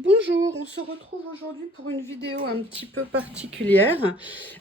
Bonjour, on se retrouve aujourd'hui pour une vidéo un petit peu particulière.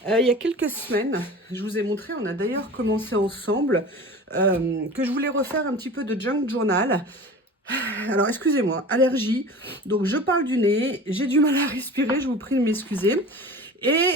Il y a quelques semaines, je vous ai montré, on a d'ailleurs commencé ensemble, que je voulais refaire un petit peu de junk journal. Alors excusez-moi, allergie, donc je parle du nez, j'ai du mal à respirer, je vous prie de m'excuser. Et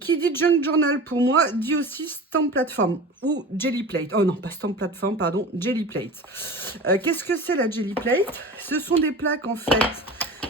qui dit junk journal pour moi dit aussi stamp platform ou jelly plate. Oh non, pas stamp platform, pardon, jelly plate. Qu'est-ce que c'est la jelly plate? Ce sont des plaques en fait,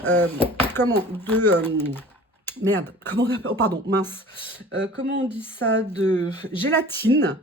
euh, comment, merde, comment on appelle, oh pardon, mince, comment on dit ça, de gélatine,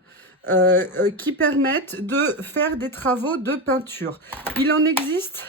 qui permettent de faire des travaux de peinture. Il en existe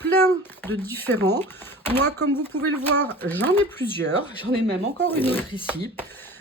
plein de différents. Moi, comme vous pouvez le voir, j'en ai plusieurs. J'en ai même encore une autre ici.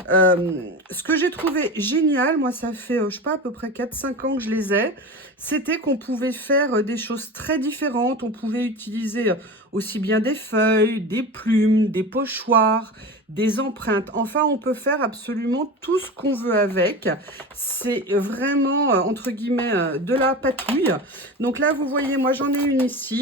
Ce que j'ai trouvé génial, moi, ça fait, je sais pas, à peu près 4-5 ans que je les ai, c'était qu'on pouvait faire des choses très différentes. On pouvait utiliser aussi bien des feuilles, des plumes, des pochoirs, des empreintes. Enfin, on peut faire absolument tout ce qu'on veut avec. C'est vraiment, entre guillemets, de la patouille. Donc là, vous voyez, moi, j'en ai une ici.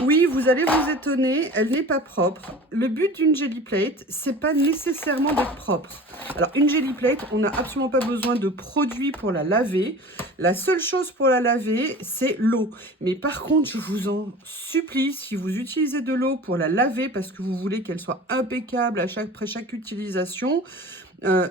Oui, vous allez vous étonner, elle n'est pas propre. Le but d'une jelly plate, c'est pas nécessairement d'être propre. Alors, une jelly plate, on n'a absolument pas besoin de produits pour la laver. La seule chose pour la laver, c'est l'eau. Mais par contre, je vous en supplie, si vous utilisez de l'eau pour la laver parce que vous voulez qu'elle soit impeccable après chaque utilisation,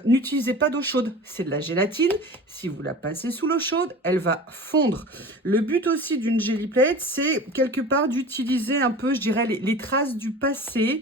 n'utilisez pas d'eau chaude, c'est de la gélatine. Si vous la passez sous l'eau chaude, elle va fondre. Le but aussi d'une jelly plate, c'est quelque part d'utiliser un peu, je dirais, les traces du passé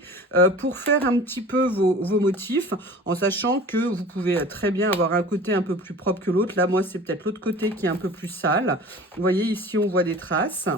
pour faire un petit peu vos motifs, en sachant que vous pouvez très bien avoir un côté un peu plus propre que l'autre. Là, moi, c'est peut-être l'autre côté qui est un peu plus sale. Vous voyez, ici, on voit des traces.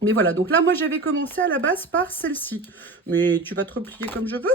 Mais voilà, donc là, moi, j'avais commencé à la base par celle-ci. Mais tu vas te replier comme je veux?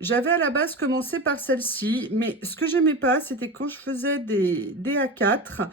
J'avais à la base commencé par celle-ci, mais ce que j'aimais pas, c'était quand je faisais des A4,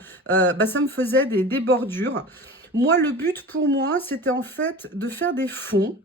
ça me faisait des bordures. Moi, le but pour moi, c'était en fait de faire des fonds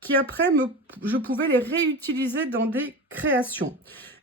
qui après, je pouvais les réutiliser dans des créations.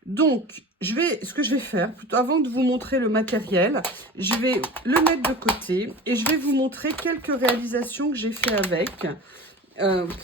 Donc, ce que je vais faire, plutôt avant de vous montrer le matériel, je vais le mettre de côté et je vais vous montrer quelques réalisations que j'ai fait avec,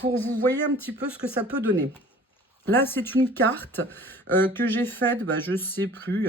pour vous voyez un petit peu ce que ça peut donner. Là, c'est une carte que j'ai faite, je sais plus,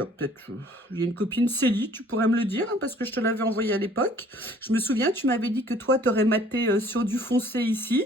il y a une copine Célie, tu pourrais me le dire, hein, parce que je te l'avais envoyé à l'époque. Je me souviens, tu m'avais dit que toi, tu aurais maté sur du foncé ici.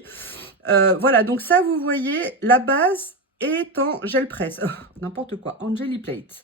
Voilà, donc ça, vous voyez, la base est en gel presse, n'importe quoi, en jelly plate,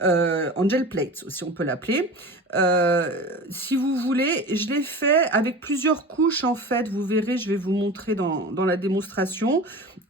en gel plate, si on peut l'appeler. Si vous voulez, je l'ai fait avec plusieurs couches, en fait, vous verrez, je vais vous montrer dans la démonstration.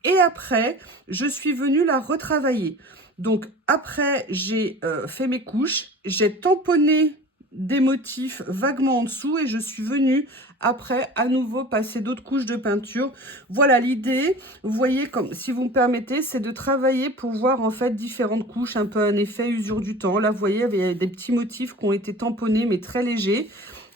Et après, je suis venue la retravailler. Donc, après, j'ai fait mes couches, j'ai tamponné des motifs vaguement en dessous et je suis venue après à nouveau passer d'autres couches de peinture. Voilà l'idée, vous voyez, comme si vous me permettez, c'est de travailler pour voir en fait différentes couches, un peu un effet usure du temps. Là, vous voyez, il y avait des petits motifs qui ont été tamponnés mais très légers.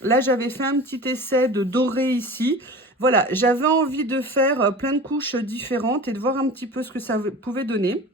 Là, j'avais fait un petit essai de doré ici. Voilà, j'avais envie de faire plein de couches différentes et de voir un petit peu ce que ça pouvait donner.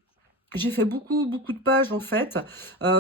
J'ai fait beaucoup de pages en fait.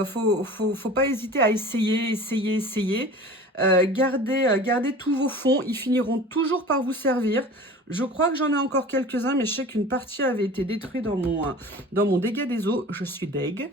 Faut pas hésiter à essayer. Gardez tous vos fonds, ils finiront toujours par vous servir. Je crois que j'en ai encore quelques-uns, mais je sais qu'une partie avait été détruite dans mon dégât des eaux. Je suis deg.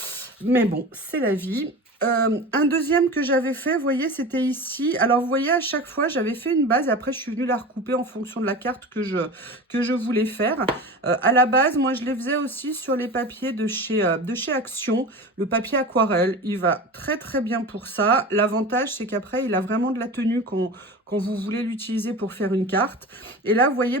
Mais bon, c'est la vie. Un deuxième que j'avais fait, vous voyez, c'était ici. Alors, vous voyez, à chaque fois, j'avais fait une base et après, je suis venue la recouper en fonction de la carte que je voulais faire. À la base, moi, je les faisais aussi sur les papiers de chez Action. Le papier aquarelle, il va très bien pour ça. L'avantage, c'est qu'après, il a vraiment de la tenue quand vous voulez l'utiliser pour faire une carte. Et là, vous voyez,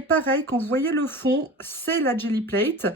pareil, quand vous voyez le fond, c'est la jelly plate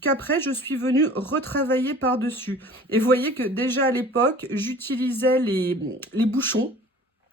qu'après, je suis venue retravailler par-dessus. Et vous voyez que déjà à l'époque, j'utilisais les bouchons.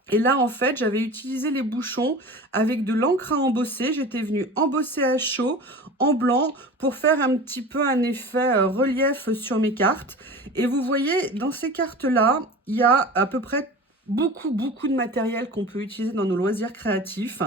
Et là, en fait, j'avais utilisé les bouchons avec de l'encre à embosser. J'étais venue embosser à chaud, en blanc, pour faire un petit peu un effet relief sur mes cartes. Et vous voyez, dans ces cartes-là, il y a à peu près beaucoup de matériel qu'on peut utiliser dans nos loisirs créatifs.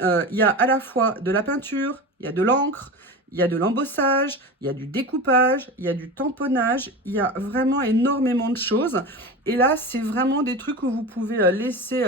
Il y a à la fois de la peinture, il y a de l'encre, il y a de l'embossage, il y a du découpage, il y a du tamponnage, il y a vraiment énormément de choses. Et là, c'est vraiment des trucs où vous pouvez laisser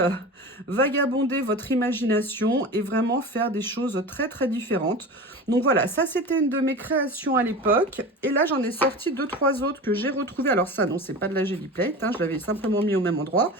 vagabonder votre imagination et vraiment faire des choses très très différentes. Donc voilà, ça c'était une de mes créations à l'époque. Et là, j'en ai sorti 2-3 autres que j'ai retrouvées. Alors ça, non, c'est pas de la Jelly Plate, hein, je l'avais simplement mis au même endroit.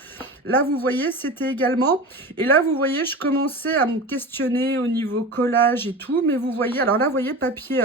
Là, vous voyez, c'était également... Et là, vous voyez, je commençais à me questionner au niveau collage et tout. Mais vous voyez, alors là, vous voyez, papier...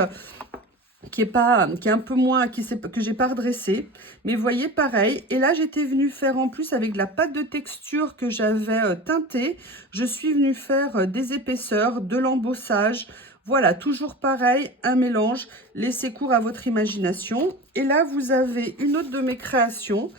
qui est un peu moins, que j'ai pas redressé, mais vous voyez pareil. Et là j'étais venue faire en plus avec de la pâte de texture que j'avais teintée, je suis venue faire des épaisseurs, de l'embossage. Voilà, toujours pareil, un mélange, laissez cours à votre imagination. Et là vous avez une autre de mes créations.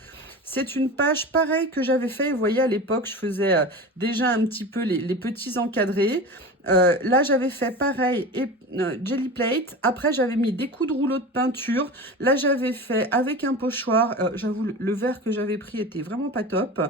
C'est une page pareille que j'avais fait. Vous voyez, à l'époque, je faisais déjà un petit peu les petits encadrés. Là, j'avais fait pareil, et Jelly Plate. Après, j'avais mis des coups de rouleau de peinture. Là, j'avais fait avec un pochoir. J'avoue, le verre que j'avais pris était vraiment pas top.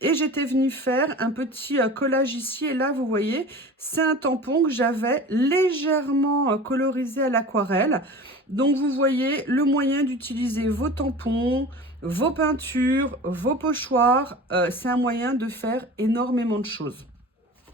Et j'étais venue faire un petit collage ici. Et là, vous voyez, c'est un tampon que j'avais légèrement colorisé à l'aquarelle. Donc, vous voyez le moyen d'utiliser vos tampons, vos peintures, vos pochoirs. C'est un moyen de faire énormément de choses.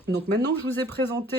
Donc maintenant que je vous ai présenté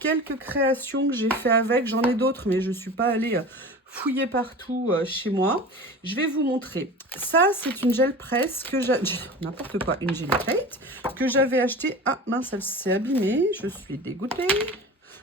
quelques créations que j'ai fait avec, j'en ai d'autres, mais je ne suis pas allée fouiller partout chez moi. Je vais vous montrer. Ça, c'est une gel presse que j'ai... N'importe quoi, une Jelly Plate que j'avais acheté. Ah mince, elle s'est abîmée, je suis dégoûtée.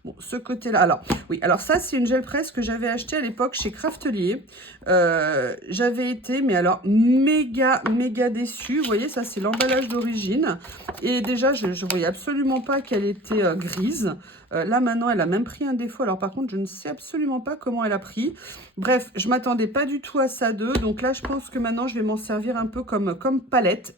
Bon, ce côté-là, alors, oui, alors ça, c'est une gel presse que j'avais acheté à l'époque chez Craftelier. J'avais été, mais alors, méga déçue. Vous voyez, ça, c'est l'emballage d'origine. Et déjà, je ne voyais absolument pas qu'elle était grise. Là, maintenant, elle a même pris un défaut. Alors, par contre, je ne sais absolument pas comment elle a pris. Bref, je ne m'attendais pas du tout à ça d'eux. Donc là, je pense que maintenant, je vais m'en servir un peu comme palette.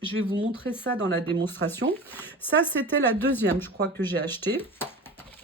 Je vais vous montrer ça dans la démonstration. Ça, c'était la deuxième, je crois, que j'ai acheté.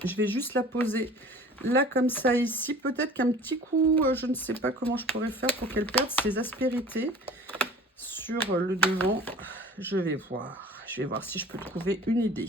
Je vais juste la poser là comme ça ici. Peut-être qu'un petit coup, je ne sais pas comment je pourrais faire pour qu'elle perde ses aspérités sur le devant. Je vais voir. Je vais voir si je peux trouver une idée.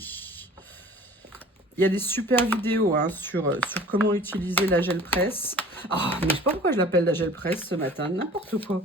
Il y a des super vidéos hein, sur comment utiliser la gel presse. Ah, mais je ne sais pas pourquoi je l'appelle la gel presse ce matin. N'importe quoi.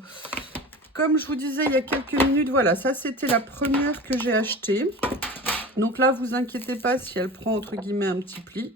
Comme je vous disais il y a quelques minutes, voilà, ça c'était la première que j'ai achetée. Donc là, vous inquiétez pas si elle prend entre guillemets un petit pli.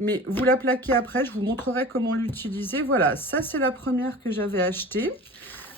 Mais vous la plaquez après, je vous montrerai comment l'utiliser. Voilà, ça c'est la première que j'avais achetée.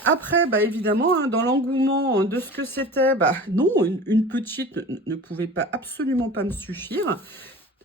Après, bah, évidemment, hein, dans l'engouement de ce que c'était, bah, non, une petite ne pouvait pas absolument pas me suffire.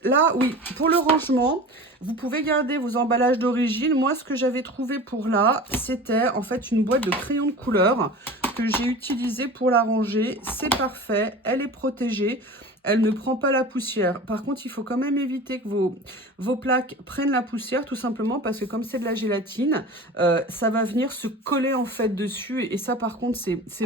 Là, oui, pour le rangement, vous pouvez garder vos emballages d'origine. Moi, ce que j'avais trouvé pour là, c'était en fait une boîte de crayons de couleur que j'ai utilisée pour la ranger. C'est parfait, elle est protégée, elle ne prend pas la poussière. Par contre, il faut quand même éviter que vos plaques prennent la poussière, tout simplement parce que comme c'est de la gélatine, ça va venir se coller en fait dessus. Et ça, par contre, c'est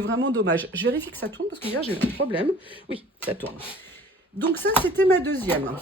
vraiment dommage. Je vérifie que ça tourne parce que hier, j'ai eu un problème. Oui, ça tourne. Donc ça, c'était ma deuxième.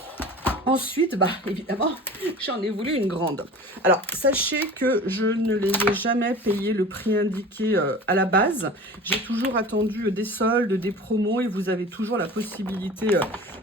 Ensuite, bah, évidemment, j'en ai voulu une grande. Alors, sachez que je ne les ai jamais payés le prix indiqué à la base. J'ai toujours attendu des soldes, des promos et vous avez toujours la possibilité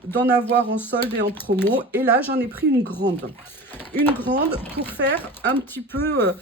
d'en avoir en solde et en promo. Et là, j'en ai pris une grande. Une grande pour faire un petit peu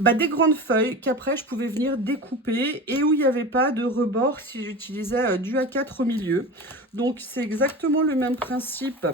des grandes feuilles qu'après, je pouvais venir découper et où il n'y avait pas de rebord si j'utilisais du A4 au milieu. Donc, c'est exactement le même principe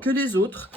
que les autres.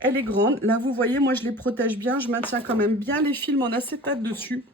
Elle est grande. Là, vous voyez, moi, je les protège bien. Je maintiens quand même bien les films en acétate dessus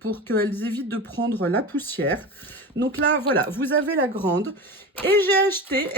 pour qu'elles évitent de prendre la poussière. Donc là, voilà, vous avez la grande. Et j'ai acheté,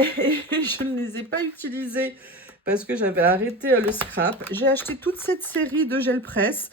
et je ne les ai pas utilisées parce que j'avais arrêté le scrap. J'ai acheté toute cette série de gel presse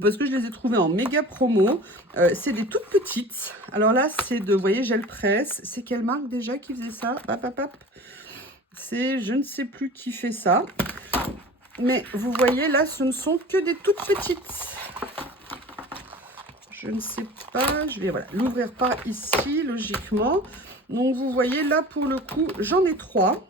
parce que je les ai trouvées en méga promo. C'est des toutes petites. Alors là, c'est de, vous voyez, gel presse. C'est quelle marque déjà qui faisait ça? C'est, je ne sais plus qui fait ça. Mais vous voyez, là, ce ne sont que des toutes petites. Je ne sais pas. Je vais voilà, l'ouvrir par ici, logiquement. Donc, vous voyez, là, pour le coup, j'en ai 3.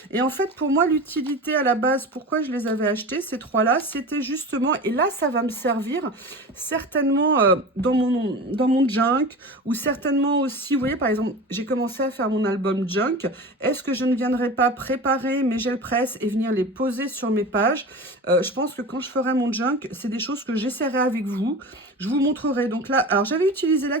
Et en fait, pour moi, l'utilité à la base, pourquoi je les avais achetés, ces trois-là, c'était justement, et là, ça va me servir certainement dans mon junk, ou certainement aussi, vous voyez, par exemple, j'ai commencé à faire mon album junk. Est-ce que je ne viendrai pas préparer mes gel press et venir les poser sur mes pages? Je pense que quand je ferai mon junk, c'est des choses que j'essaierai avec vous. Je vous montrerai. Donc là, alors j'avais utilisé la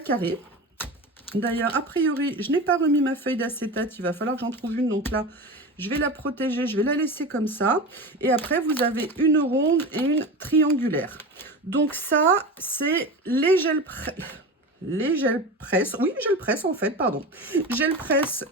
carré. D'ailleurs, a priori, je n'ai pas remis ma feuille d'acétate. Il va falloir que j'en trouve une. Donc là, je vais la protéger. Je vais la laisser comme ça. Et après, vous avez une ronde et une triangulaire. Donc ça, c'est les gel press. Les gel press. Oui, gel press en fait, pardon. Gel press.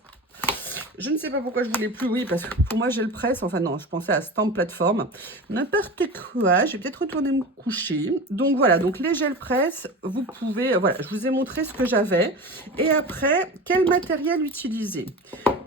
Je ne sais pas pourquoi je voulais plus, oui, parce que pour moi, gel press, enfin non, je pensais à Stamp Plateforme. N'importe quoi, je vais peut-être retourner me coucher. Donc voilà, donc les gel press, vous pouvez, voilà, je vous ai montré ce que j'avais. Et après, quel matériel utiliser?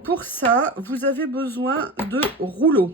Pour ça, vous avez besoin de rouleaux.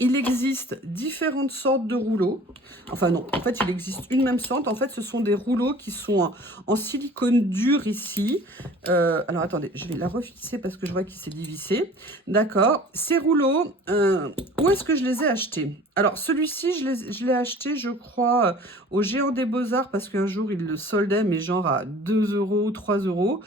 Il existe différentes sortes de rouleaux. Enfin non, en fait, il existe une même sorte. En fait, ce sont des rouleaux qui sont en silicone dur ici. Alors, attendez, je vais la refixer parce que je vois qu'il s'est dévissé. D'accord. Ces rouleaux, où est-ce que je les ai achetés? Alors, celui-ci, je l'ai acheté, je crois, au Géant des Beaux-Arts parce qu'un jour, il le soldait, mais genre à 2 €, 3 €.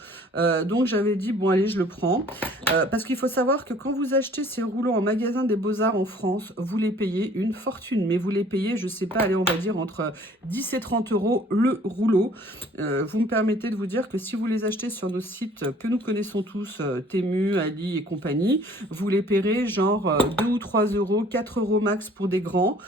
Donc, j'avais dit, bon, allez, je le prends. Parce qu'il faut savoir que quand vous achetez ces rouleaux en magasin des Beaux-Arts en France, vous les payez une fortune. Mais vous les payez, je ne sais pas, allez, on va dire entre 10 et 30 € le rouleau. Vous me permettez de vous dire que si vous les achetez sur nos sites que nous connaissons tous, Temu, Ali et compagnie, vous les paierez genre 2 ou 3 €, 4 € max pour des grands.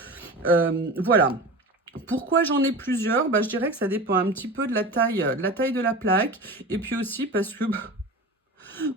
Voilà. Pourquoi j'en ai plusieurs? Je dirais que ça dépend un petit peu de la taille de la plaque. Et puis aussi parce que...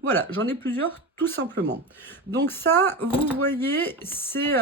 Voilà, j'en ai plusieurs tout simplement. Donc ça, vous voyez, c'est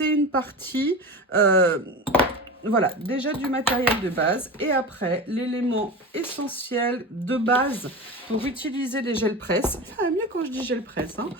une partie, voilà, déjà du matériel de base. Et après, l'élément essentiel de base pour utiliser les gel press. Ça va mieux quand je dis gel press, hein.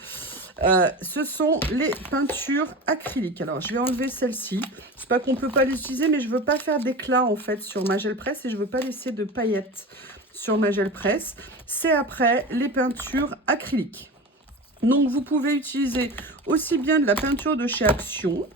Ce sont les peintures acryliques. Alors, je vais enlever celle-ci. C'est pas qu'on peut pas les utiliser, mais je veux pas faire d'éclat en fait sur ma gel press et je veux pas laisser de paillettes sur ma gel press. C'est après les peintures acryliques. Donc, vous pouvez utiliser aussi bien de la peinture de chez Action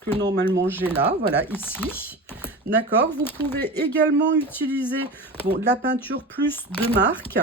que normalement j'ai là, voilà, ici. D'accord. Vous pouvez également utiliser de la peinture plus de marque.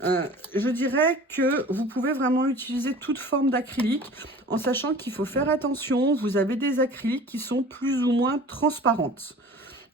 Je dirais que vous pouvez vraiment utiliser toute forme d'acrylique en sachant qu'il faut faire attention. Vous avez des acryliques qui sont plus ou moins transparentes.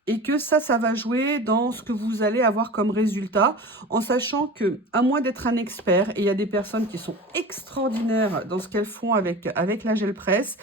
Et que ça va jouer dans ce que vous allez avoir comme résultat, en sachant que, à moins d'être un expert, et il y a des personnes qui sont extraordinaires dans ce qu'elles font avec la gel press,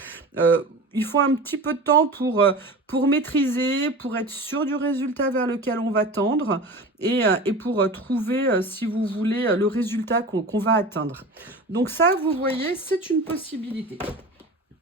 il faut un petit peu de temps pour maîtriser, pour être sûr du résultat vers lequel on va tendre, et pour trouver, si vous voulez, le résultat qu'on va atteindre. Donc ça, vous voyez, c'est une possibilité.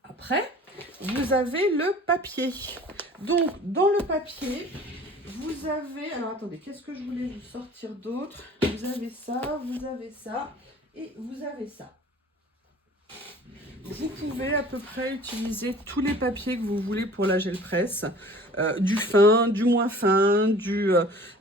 Après, vous avez le papier. Donc, dans le papier, vous avez... Alors, attendez, qu'est-ce que je voulais vous sortir d'autre? Vous avez ça et vous avez ça. Vous pouvez à peu près utiliser tous les papiers que vous voulez pour la gel press. Du fin, du moins fin,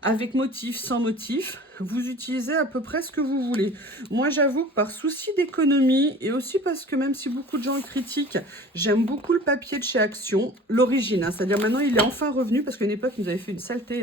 avec motif, sans motif. Vous utilisez à peu près ce que vous voulez. Moi, j'avoue que par souci d'économie et aussi parce que même si beaucoup de gens le critiquent, j'aime beaucoup le papier de chez Action, l'origine. Hein, c'est-à-dire maintenant, il est enfin revenu parce qu'à une époque, il nous avait fait une saleté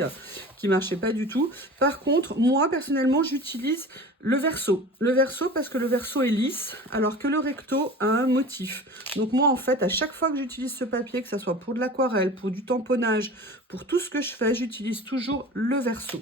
qui marchait pas du tout. Par contre, moi, personnellement, j'utilise le verso. Le verso parce que le verso est lisse alors que le recto a un motif. Donc moi, en fait, à chaque fois que j'utilise ce papier, que ce soit pour de l'aquarelle, pour du tamponnage, pour tout ce que je fais, j'utilise toujours le verso.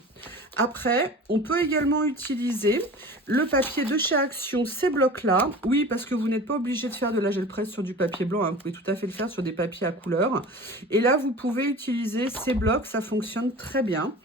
Après, on peut également utiliser le papier de chez Action, ces blocs-là. Oui, parce que vous n'êtes pas obligé de faire de la gel press sur du papier blanc. Hein. Vous pouvez tout à fait le faire sur des papiers à couleur. Et là, vous pouvez utiliser ces blocs. Ça fonctionne très bien.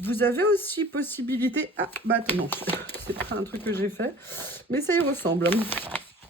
Vous avez aussi possibilité... Ah, non, c'est pas un truc que j'ai fait, mais ça y ressemble.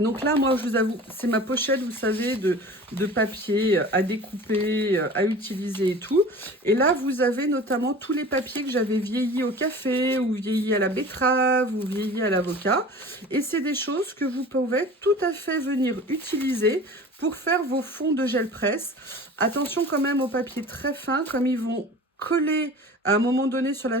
Donc là, moi, je vous avoue, c'est ma pochette, vous savez, de papier à découper, à utiliser et tout. Et là, vous avez notamment tous les papiers que j'avais vieillis au café, ou vieillis à la betterave, ou vieillis à l'avocat. Et c'est des choses que vous pouvez tout à fait venir utiliser pour faire vos fonds de gel press. Attention quand même aux papiers très fins, comme ils vont coller à un moment donné sur la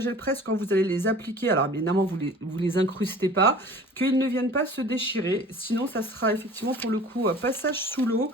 gel presse quand vous allez les appliquer. Alors évidemment, vous les incrustez pas, qu'ils ne viennent pas se déchirer. Sinon, ça sera effectivement pour le coup passage sous l'eau.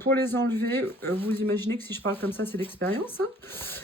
Pour les enlever, vous imaginez que si je parle comme ça, c'est l'expérience. Hein.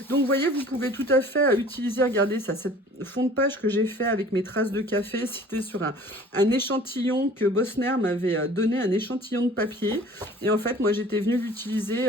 Donc, vous voyez, vous pouvez tout à fait utiliser, regardez ça, cette fond de page que j'ai fait avec mes traces de café. C'était sur un échantillon que Bosner m'avait donné, un échantillon de papier. Et en fait, moi, j'étais venue l'utiliser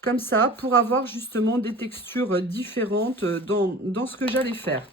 comme ça pour avoir justement des textures différentes dans ce que j'allais faire.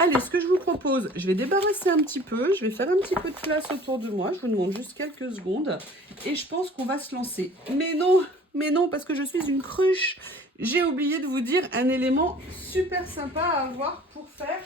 Allez, ce que je vous propose, je vais débarrasser un petit peu, je vais faire un petit peu de place autour de moi, je vous demande juste quelques secondes et je pense qu'on va se lancer. Mais non, parce que je suis une cruche. J'ai oublié de vous dire un élément super sympa à avoir pour faire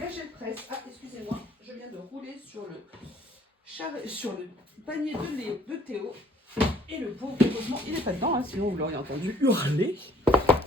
la gel presse. Ah, excusez-moi, je viens de rouler sur le panier de Théo et le pauvre, heureusement, il n'est pas dedans, hein, sinon vous l'auriez entendu hurler.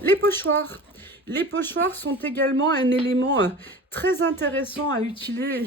Les pochoirs. Les pochoirs sont également un élément très intéressant à utiliser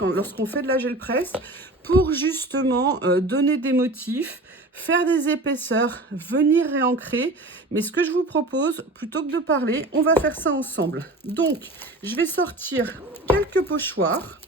lorsqu'on fait de la gel presse pour justement donner des motifs, faire des épaisseurs, venir réancrer. Mais ce que je vous propose, plutôt que de parler, on va faire ça ensemble. Donc, je vais sortir quelques pochoirs.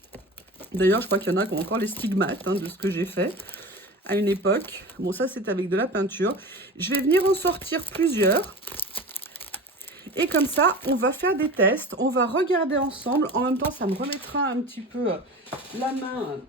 D'ailleurs, je crois qu'il y en a qui ont encore les stigmates de ce que j'ai fait à une époque. Bon, ça, c'est avec de la peinture. Je vais venir en sortir plusieurs. Et comme ça, on va faire des tests, on va regarder ensemble. En même temps, ça me remettra un petit peu la main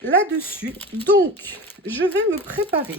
là-dessus. Donc, je vais me préparer.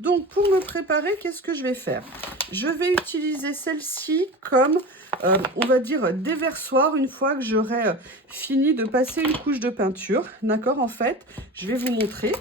Donc, pour me préparer, qu'est-ce que je vais faire? Je vais utiliser celle-ci comme, on va dire, déversoir une fois que j'aurai fini de passer une couche de peinture. D'accord? En fait, je vais vous montrer.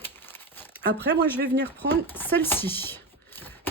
Après, moi, je vais venir prendre celle-ci.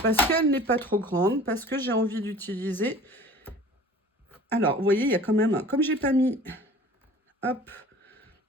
Parce qu'elle n'est pas trop grande, parce que j'ai envie d'utiliser. Alors, vous voyez, il y a quand même, comme j'ai pas mis, hop,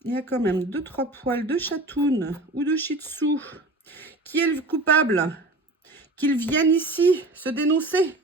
il y a quand même 2-3 poils de chatoun ou de shih tzu. Qui est le coupable? Qu'ils viennent ici se dénoncer.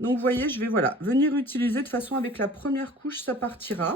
Donc, vous voyez, je vais, voilà, venir utiliser de façon avec la première couche, ça partira.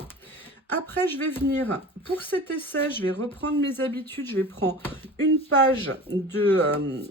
Après, je vais venir, pour cet essai, je vais reprendre mes habitudes. Je vais prendre une page de...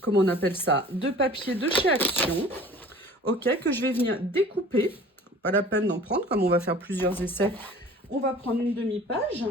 comment on appelle ça, de papier de chez Action, ok, que je vais venir découper, pas la peine d'en prendre, comme on va faire plusieurs essais, on va prendre une demi-page,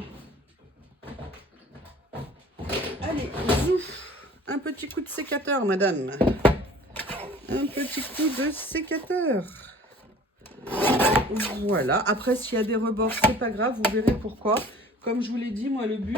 allez, zouf, un petit coup de sécateur, madame, un petit coup de sécateur, voilà, après s'il y a des rebords, c'est pas grave, vous verrez pourquoi, comme je vous l'ai dit, moi le but,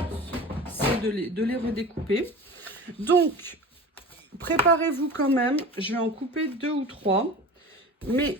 c'est de les redécouper, donc, préparez-vous quand même, je vais en couper 2 ou 3, mais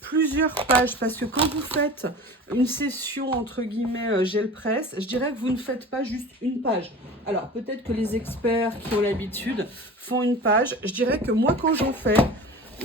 plusieurs pages, parce que quand vous faites une session entre guillemets gel presse, je dirais que vous ne faites pas juste une page. Alors peut-être que les experts qui ont l'habitude font une page. Je dirais que moi quand j'en fais,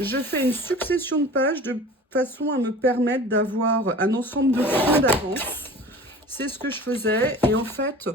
je fais une succession de pages de façon à me permettre d'avoir un ensemble de points d'avance. C'est ce que je faisais et en fait...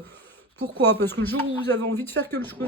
Pourquoi? Parce que le jour où vous avez envie de faire quelque chose,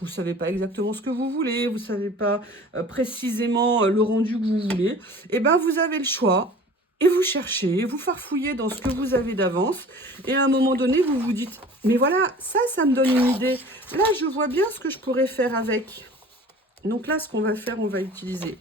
vous ne savez pas exactement ce que vous voulez, vous ne savez pas précisément le rendu que vous voulez, et bien vous avez le choix et vous cherchez, vous farfouillez dans ce que vous avez d'avance et à un moment donné vous vous dites « mais voilà, ça me donne une idée, là je vois bien ce que je pourrais faire avec ». Donc là ce qu'on va faire, on va utiliser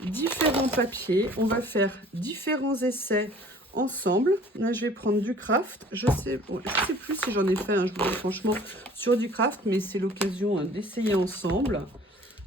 différents papiers, on va faire différents essais ensemble. Là, je vais prendre du craft. Je sais plus si j'en ai fait, je vous dis franchement, sur du craft, mais c'est l'occasion d'essayer ensemble.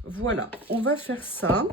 Voilà, on va faire ça.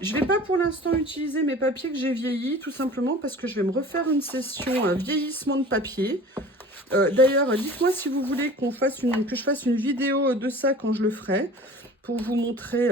Je ne vais pas pour l'instant utiliser mes papiers que j'ai vieillis, tout simplement parce que je vais me refaire une session vieillissement de papier. D'ailleurs, dites-moi si vous voulez que je fasse une vidéo de ça quand je le ferai, pour vous montrer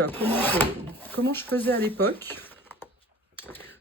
comment je faisais à l'époque.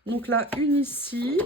Donc là, une ici.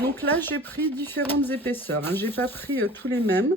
Donc là, j'ai pris différentes épaisseurs. Je n'ai pas pris tous les mêmes.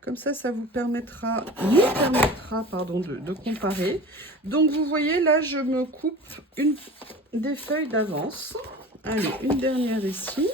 Comme ça, ça nous permettra de comparer. Donc, vous voyez, là, je me coupe des feuilles d'avance. Allez, une dernière ici.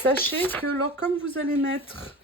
Sachez que comme vous allez mettre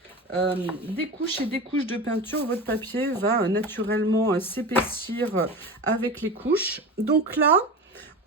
des couches et des couches de peinture, votre papier va naturellement s'épaissir avec les couches. Donc là,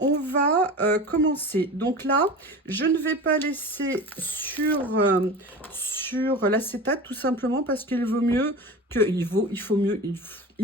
on va commencer. Donc là, je ne vais pas laisser sur l'acétate tout simplement parce qu'il vaut mieux que il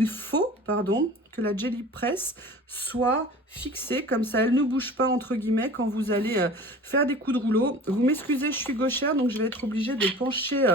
faut pardon, que la Jelly Press soit fixée comme ça, elle ne bouge pas entre guillemets quand vous allez faire des coups de rouleau. Vous m'excusez, je suis gauchère donc je vais être obligée de pencher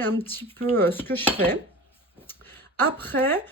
un petit peu ce que je fais. Après,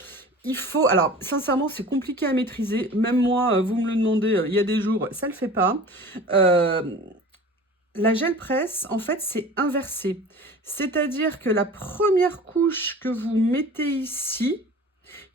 il faut... Alors, sincèrement, c'est compliqué à maîtriser. Même moi, vous me le demandez, il y a des jours, ça ne le fait pas. La gel presse, en fait, c'est inversé. C'est-à-dire que la première couche que vous mettez ici,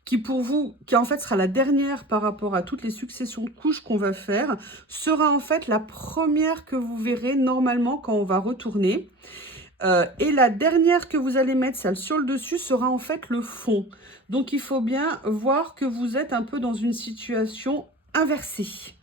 qui en fait sera la dernière par rapport à toutes les successions de couches qu'on va faire, sera en fait la première que vous verrez normalement quand on va retourner. Et la dernière que vous allez mettre, celle sur le dessus, sera en fait le fond. Donc, il faut bien voir que vous êtes un peu dans une situation inversée.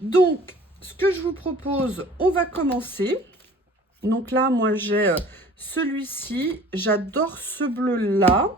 Donc, ce que je vous propose, on va commencer. Donc là, moi, j'ai celui-ci. J'adore ce bleu-là.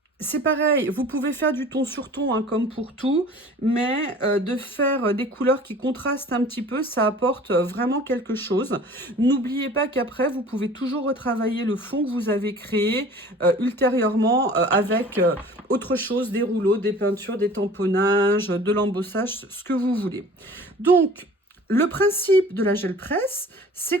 C'est pareil, vous pouvez faire du ton sur ton, hein, comme pour tout, mais de faire des couleurs qui contrastent un petit peu, ça apporte vraiment quelque chose. N'oubliez pas qu'après, vous pouvez toujours retravailler le fond que vous avez créé ultérieurement avec autre chose, des rouleaux, des peintures, des tamponnages, de l'embossage, ce que vous voulez. Donc, le principe de la gel presse, c'est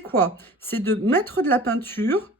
quoi? C'est de mettre de la peinture,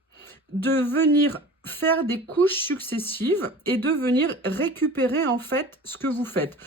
de venir faire des couches successives et de venir récupérer en fait ce que vous faites.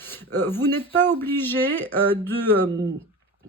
Vous n'êtes pas obligé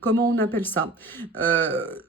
comment on appelle ça?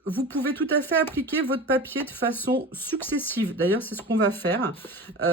Vous pouvez tout à fait appliquer votre papier de façon successive. D'ailleurs, c'est ce qu'on va faire. Il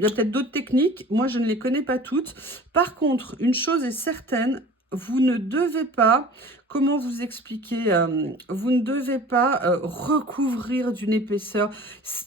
y a peut-être d'autres techniques. Moi, je ne les connais pas toutes. Par contre, une chose est certaine, vous ne devez pas, comment vous expliquer, vous ne devez pas recouvrir d'une épaisseur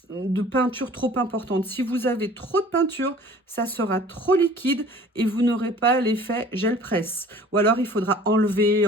de peinture trop importante. Si vous avez trop de peinture, ça sera trop liquide et vous n'aurez pas l'effet gel presse. Ou alors, il faudra enlever.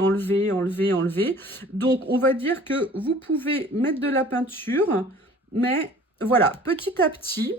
Donc, on va dire que vous pouvez mettre de la peinture, mais voilà, petit à petit.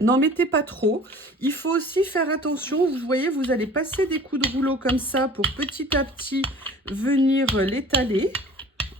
N'en mettez pas trop. Il faut aussi faire attention. Vous voyez, vous allez passer des coups de rouleau comme ça pour petit à petit venir l'étaler.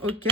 Ok.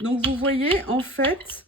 Donc, vous voyez, en fait,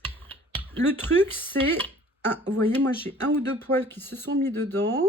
le truc, c'est... Ah, vous voyez, moi, j'ai un ou deux poils qui se sont mis dedans.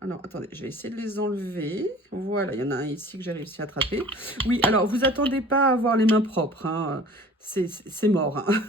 Alors, attendez, je vais essayer de les enlever. Voilà, il y en a un ici que j'ai réussi à attraper. Oui, alors, vous attendez pas à avoir les mains propres, hein. C'est mort, hein.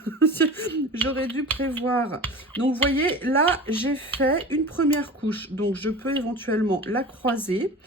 J'aurais dû prévoir. Donc, vous voyez, là, j'ai fait une première couche. Donc, je peux éventuellement la croiser.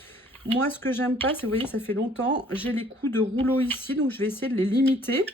Moi, ce que j'aime pas, c'est, vous voyez, ça fait longtemps, j'ai les coups de rouleau ici. Donc, je vais essayer de les limiter.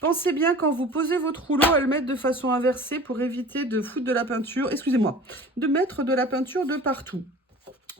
Pensez bien, quand vous posez votre rouleau, à le mettre de façon inversée pour éviter de foutre de la peinture. Excusez-moi, de mettre de la peinture de partout.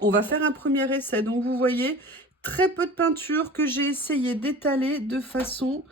On va faire un premier essai. Donc, vous voyez, très peu de peinture que j'ai essayé d'étaler de façon...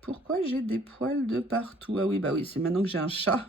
Pourquoi j'ai des poils de partout? Ah oui, bah oui, c'est maintenant que j'ai un chat.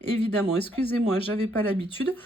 Évidemment, excusez-moi, j'avais pas l'habitude.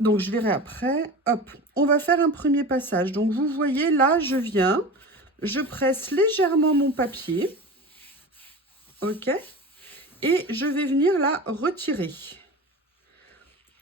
Donc, je verrai après. Hop, on va faire un premier passage. Donc, vous voyez, là, je presse légèrement mon papier. Ok. Et je vais venir la retirer.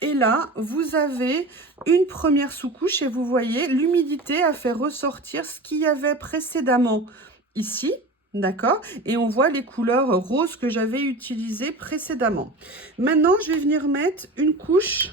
Et là, vous avez une première sous-couche et vous voyez, l'humidité a fait ressortir ce qu'il y avait précédemment ici. D'accord? Et on voit les couleurs roses que j'avais utilisées précédemment. Maintenant, je vais venir mettre une couche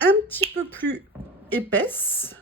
un petit peu plus épaisse.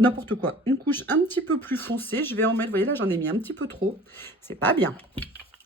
N'importe quoi. Une couche un petit peu plus foncée. Je vais en mettre, vous voyez là, j'en ai mis un petit peu trop. C'est pas bien.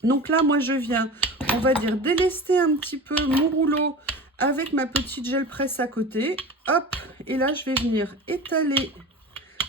Donc là, moi, je viens, on va dire, délester un petit peu mon rouleau avec ma petite gel presse à côté. Hop, et là, je vais venir étaler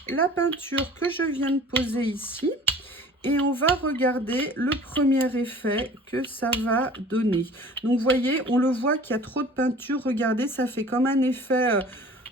la peinture que je viens de poser ici. Et on va regarder le premier effet que ça va donner. Donc, vous voyez, on le voit qu'il y a trop de peinture. Regardez, ça fait comme un effet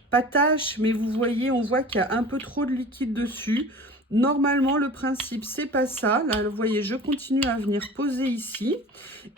pas tache, mais vous voyez, on voit qu'il y a un peu trop de liquide dessus. Normalement, le principe, c'est pas ça. Là, vous voyez, je continue à venir poser ici.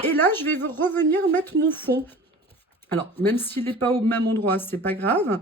Et là, je vais revenir mettre mon fond. Alors, même s'il n'est pas au même endroit, c'est pas grave.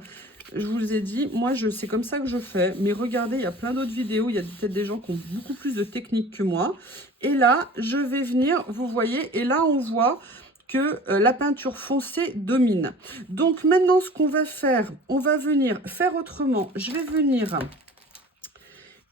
Je vous ai dit, moi, c'est comme ça que je fais. Mais regardez, il y a plein d'autres vidéos. Il y a peut-être des gens qui ont beaucoup plus de technique que moi. Et là, je vais venir, vous voyez, et là, on voit que la peinture foncée domine. Donc, maintenant, ce qu'on va faire, on va venir faire autrement. Je vais venir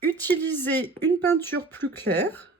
utiliser une peinture plus claire.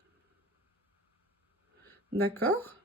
D'accord?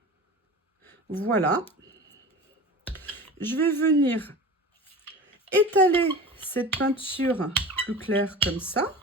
Voilà. Je vais venir étaler cette peinture plus claire comme ça.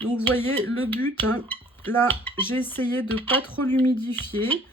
Donc, vous voyez, le but, hein, là, j'ai essayé de pas trop l'humidifier.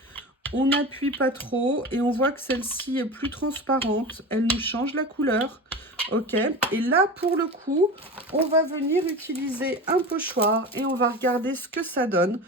On n'appuie pas trop et on voit que celle-ci est plus transparente. Elle nous change la couleur. Ok. Et là, pour le coup, on va venir utiliser un pochoir et on va regarder ce que ça donne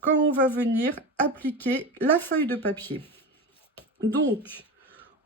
quand on va venir appliquer la feuille de papier. Donc,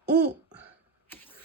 on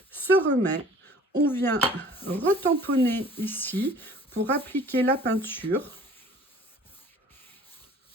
se remet, on vient retamponner ici pour appliquer la peinture.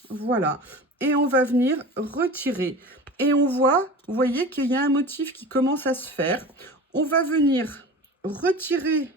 Voilà. Et on va venir retirer. Et on voit, vous voyez qu'il y a un motif qui commence à se faire. On va venir retirer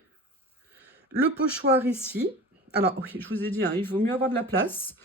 le pochoir ici. Alors, oui, je vous ai dit, hein, il vaut mieux avoir de la place.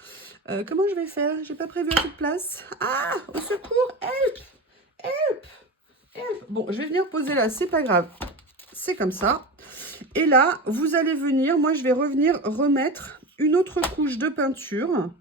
Comment je vais faire? J'ai pas prévu assez de place. Ah, au secours, help, help, help. Bon, je vais venir poser là, c'est pas grave. C'est comme ça. Et là, vous allez venir, moi je vais revenir remettre une autre couche de peinture.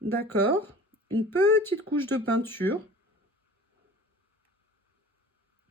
D'accord? Une petite couche de peinture.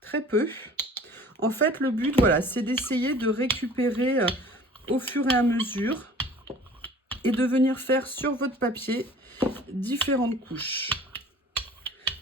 Très peu. En fait, le but, voilà, c'est d'essayer de récupérer au fur et à mesure et de venir faire sur votre papier différentes couches,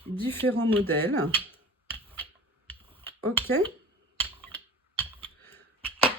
différents modèles. Ok.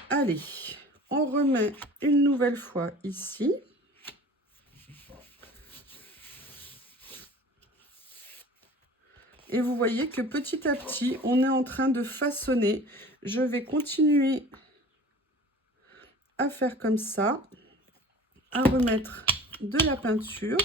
Allez, on remet une nouvelle fois ici. Et vous voyez que petit à petit, on est en train de façonner. Je vais continuer à faire comme ça, à remettre de la peinture.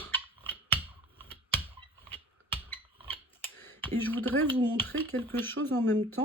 Et je voudrais vous montrer quelque chose en même temps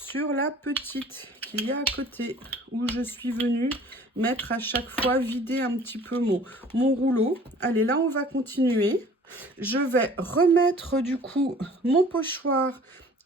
sur la petite qu'il y a à côté, où je suis venue mettre à chaque fois, vider un petit peu mon rouleau. Allez, là, on va continuer. Je vais remettre du coup mon pochoir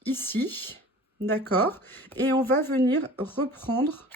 ici, d'accord? Et on va venir reprendre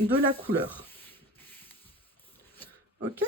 de la couleur. Ok?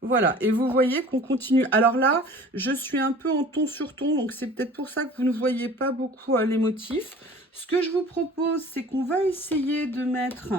Voilà, et vous voyez qu'on continue. Alors là, je suis un peu en ton sur ton, donc c'est peut-être pour ça que vous ne voyez pas beaucoup les motifs. Ce que je vous propose, c'est qu'on va essayer de mettre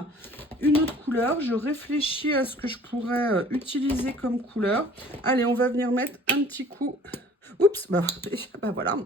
une autre couleur. Je réfléchis à ce que je pourrais utiliser comme couleur. Allez, on va venir mettre un petit coup. Oups, bah voilà.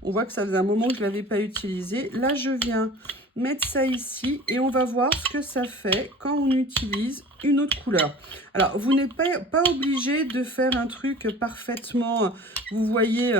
On voit que ça faisait un moment que je ne l'avais pas utilisé. Là, je viens mettre ça ici et on va voir ce que ça fait quand on utilise une autre couleur. Alors, vous n'êtes pas obligé de faire un truc parfaitement, vous voyez,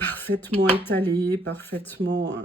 parfaitement étalé, parfaitement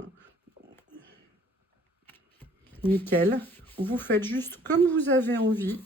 nickel. Vous faites juste comme vous avez envie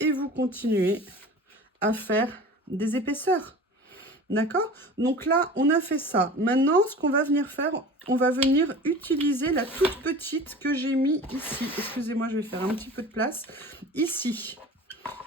et vous continuez à faire des épaisseurs. D'accord? Donc là, on a fait ça. Maintenant, ce qu'on va venir faire, on va venir utiliser la toute petite que j'ai mis ici. Excusez-moi, je vais faire un petit peu de place. Ici.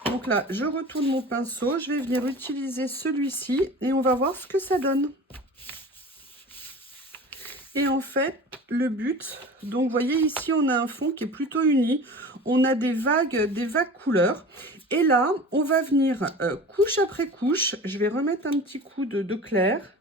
Donc là, je retourne mon pinceau. Je vais venir utiliser celui-ci et on va voir ce que ça donne. Et en fait, le but, donc vous voyez ici, on a un fond qui est plutôt uni. On a des vagues couleurs. Et là, on va venir couche après couche. Je vais remettre un petit coup de clair.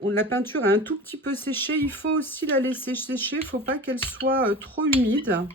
La peinture a un tout petit peu séché. Il faut aussi la laisser sécher. Il ne faut pas qu'elle soit trop humide.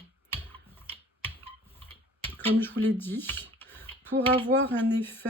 Comme je vous l'ai dit. Pour avoir un effet...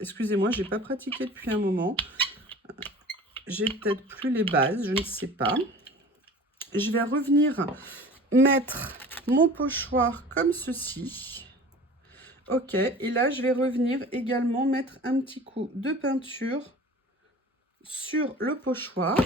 excusez-moi, je n'ai pas pratiqué depuis un moment. J'ai peut-être plus les bases, je ne sais pas. Je vais revenir mettre mon pochoir comme ceci. Ok, et là, je vais revenir également mettre un petit coup de peinture sur le pochoir.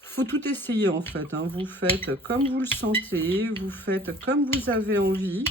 Faut tout essayer en fait, hein. Vous faites comme vous le sentez, vous faites comme vous avez envie.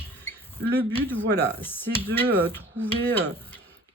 Le but, voilà, c'est de trouver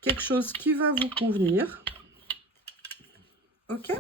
quelque chose qui va vous convenir. Ok,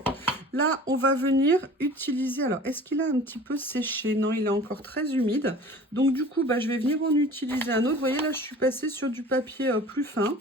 là, on va venir utiliser... Alors, est-ce qu'il a un petit peu séché? Non, il est encore très humide. Donc, du coup, je vais venir en utiliser un autre. Vous voyez, là, je suis passée sur du papier plus fin.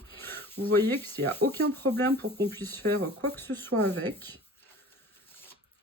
Vous voyez qu'il n'y a aucun problème pour qu'on puisse faire quoi que ce soit avec.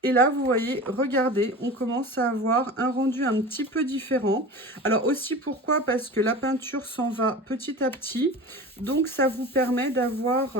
Et là, vous voyez, regardez, on commence à avoir un rendu un petit peu différent. Alors aussi, pourquoi? Parce que la peinture s'en va petit à petit. Donc, ça vous permet d'avoir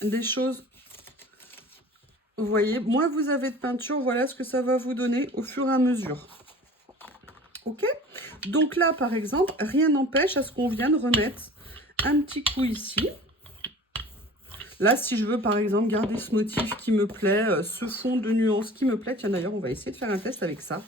des choses. Vous voyez, moins vous avez de peinture, voilà ce que ça va vous donner au fur et à mesure. Ok? Donc là, par exemple, rien n'empêche à ce qu'on vienne remettre un petit coup ici. Là, si je veux, par exemple, garder ce motif qui me plaît, ce fond de nuances qui me plaît. Tiens, d'ailleurs, on va essayer de faire un test avec ça.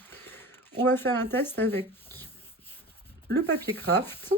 On va faire un test avec le papier craft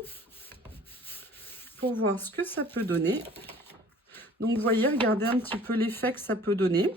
pour voir ce que ça peut donner. Donc, vous voyez, regardez un petit peu l'effet que ça peut donner.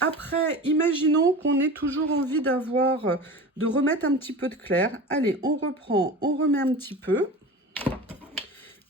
Après, imaginons qu'on ait toujours envie de remettre un petit peu de clair. Allez, on reprend, on remet un petit peu.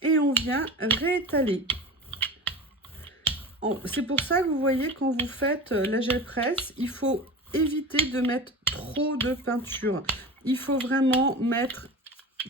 Et on vient réétaler. C'est pour ça que vous voyez, quand vous faites la gel presse, il faut éviter de mettre trop de peinture. Il faut vraiment mettre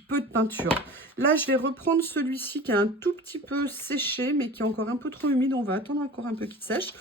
peu de peinture. Là, je vais reprendre celui-ci qui est un tout petit peu séché, mais qui est encore un peu trop humide. On va attendre encore un peu qu'il sèche.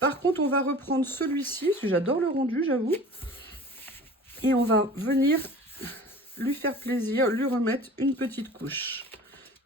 Par contre, on va reprendre celui-ci, parce que j'adore le rendu, j'avoue. Et on va venir lui faire plaisir, lui remettre une petite couche.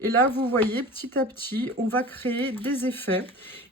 Et là, vous voyez, petit à petit, on va créer des effets.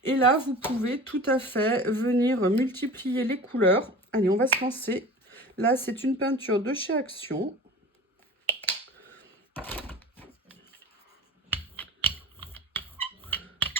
Et là, vous pouvez tout à fait venir multiplier les couleurs. Allez, on va se lancer. Là, c'est une peinture de chez Action.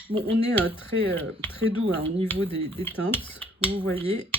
Bon, on est très doux au niveau des teintes, vous voyez.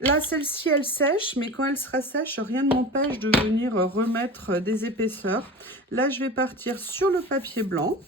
Là, celle-ci, elle sèche, mais quand elle sera sèche, rien ne m'empêche de venir remettre des épaisseurs. Là, je vais partir sur le papier blanc.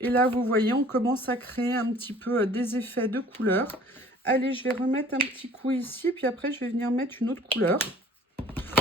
Et là, vous voyez, on commence à créer un petit peu des effets de couleurs. Allez, je vais remettre un petit coup ici, puis après, je vais venir mettre une autre couleur.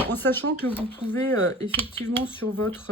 En sachant que vous pouvez effectivement sur votre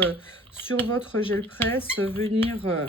gel presse venir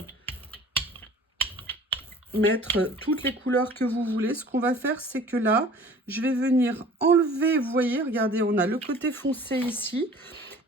mettre toutes les couleurs que vous voulez. Ce qu'on va faire, c'est que là, je vais venir enlever, vous voyez, regardez, on a le côté foncé ici.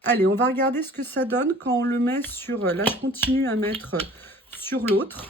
Allez, on va regarder ce que ça donne quand on le met sur... Là, je continue à mettre sur l'autre.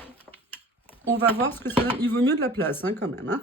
On va voir ce que ça donne. Il vaut mieux de la place, hein, quand même. Hein.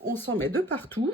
On s'en met de partout.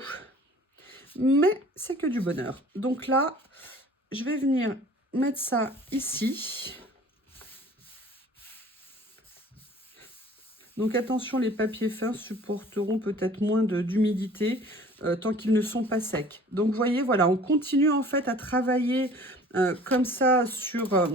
Mais c'est que du bonheur. Donc là, je vais venir mettre ça ici. Donc attention, les papiers fins supporteront peut-être moins d'humidité tant qu'ils ne sont pas secs. Donc vous voyez, voilà, on continue en fait à travailler comme ça sur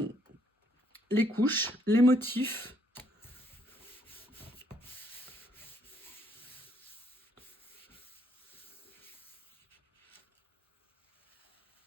les couches, les motifs.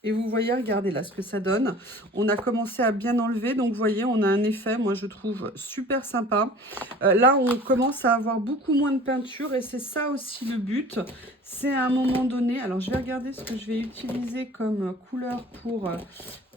Et vous voyez, regardez là ce que ça donne. On a commencé à bien enlever. Donc, vous voyez, on a un effet, moi, je trouve super sympa. Là, on commence à avoir beaucoup moins de peinture. Et c'est ça aussi le but. C'est à un moment donné... Alors, je vais regarder ce que je vais utiliser comme couleur pour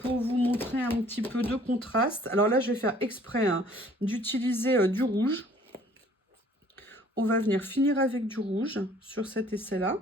vous montrer un petit peu de contraste. Alors là, je vais faire exprès hein, d'utiliser du rouge. On va venir finir avec du rouge sur cet essai-là.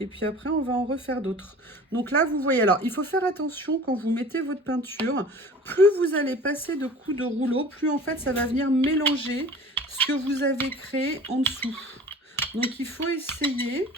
Et puis après, on va en refaire d'autres. Donc là, vous voyez, alors, il faut faire attention quand vous mettez votre peinture. Plus vous allez passer de coups de rouleau, plus en fait, ça va venir mélanger ce que vous avez créé en dessous. Donc, il faut essayer.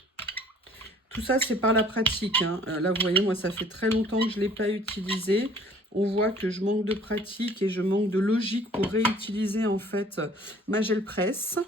Tout ça, c'est par la pratique. Hein. Là, vous voyez, moi, ça fait très longtemps que je ne l'ai pas utilisé. On voit que je manque de pratique et je manque de logique pour réutiliser, en fait, ma gel presse.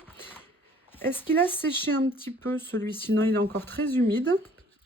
Est-ce qu'il a séché un petit peu celui-ci? Non, il est encore très humide.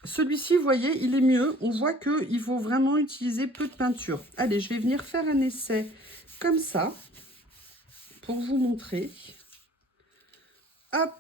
Celui-ci, vous voyez, il est mieux. On voit qu'il faut vraiment utiliser peu de peinture. Allez, je vais venir faire un essai comme ça pour vous montrer. Hop!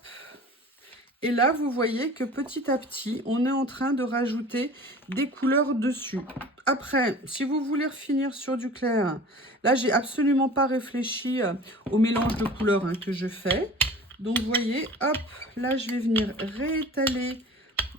Et là, vous voyez que petit à petit, on est en train de rajouter des couleurs dessus. Après, si vous voulez finir sur du clair, là, j'ai absolument pas réfléchi au mélange de couleurs hein, que je fais. Donc, vous voyez, hop, là, je vais venir réétaler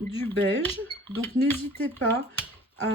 du beige. Donc, n'hésitez pas à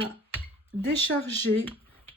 décharger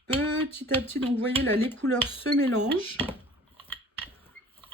petit à petit. Donc, vous voyez, là, les couleurs se mélangent.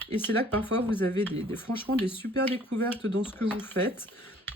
Et c'est là que parfois, vous avez franchement des super découvertes dans ce que vous faites.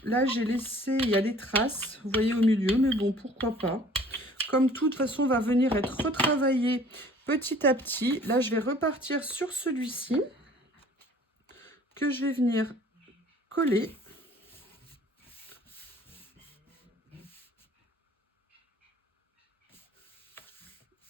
Là, j'ai laissé, il y a des traces, vous voyez, au milieu. Mais bon, pourquoi pas. Comme tout, de toute façon, va venir être retravaillé petit à petit. Là, je vais repartir sur celui-ci. que je vais venir coller.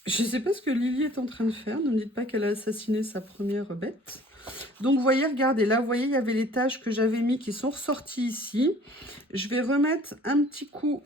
Je ne sais pas ce que Lily est en train de faire. Ne me dites pas qu'elle a assassiné sa première bête. Donc, vous voyez, regardez, là, vous voyez, il y avait les taches que j'avais mis qui sont ressorties ici. Je vais remettre un petit coup.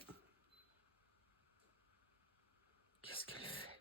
Qu'est-ce qu'elle fait?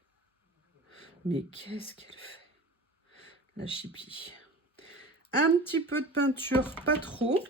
Mais qu'est-ce qu'elle fait? La chipie. Un petit peu de peinture, pas trop.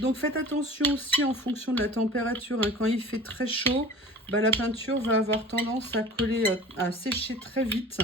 Donc, faites attention aussi en fonction de la température. Hein. Quand il fait très chaud, bah, la peinture va avoir tendance à coller, à sécher très vite.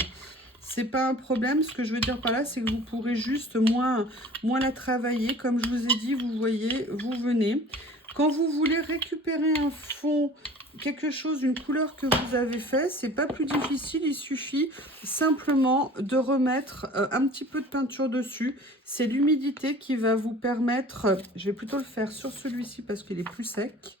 C'est pas un problème. Ce que je veux dire par là, c'est que vous pourrez juste moins la travailler. Comme je vous ai dit, vous voyez, vous venez. Quand vous voulez récupérer un fond, quelque chose, une couleur que vous avez fait, c'est pas plus difficile. Il suffit simplement de remettre un petit peu de peinture dessus. C'est l'humidité qui va vous permettre, je vais plutôt le faire sur celui-ci parce qu'il est plus sec.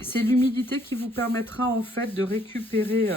C'est l'humidité qui vous permettra en fait de récupérer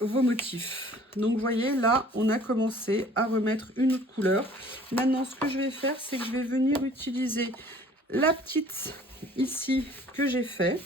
vos motifs. Donc vous voyez là on a commencé à remettre une autre couleur. Maintenant ce que je vais faire, c'est que je vais venir utiliser la petite ici que j'ai fait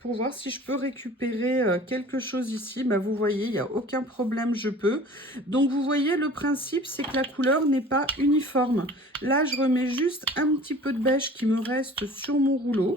pour voir si je peux récupérer quelque chose ici. Bah, vous voyez, il n'y a aucun problème, je peux. Donc vous voyez, le principe c'est que la couleur n'est pas uniforme. Là je remets juste un petit peu de beige qui me reste sur mon rouleau.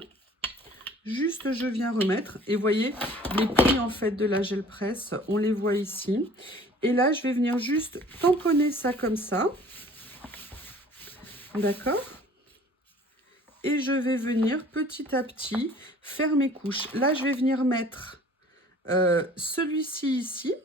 Juste, je viens remettre. Et vous voyez, les plis en fait de la gel presse, on les voit ici. Et là, je vais venir juste tamponner ça comme ça. D'accord? Et je vais venir petit à petit faire mes couches. Là, je vais venir mettre celui-ci ici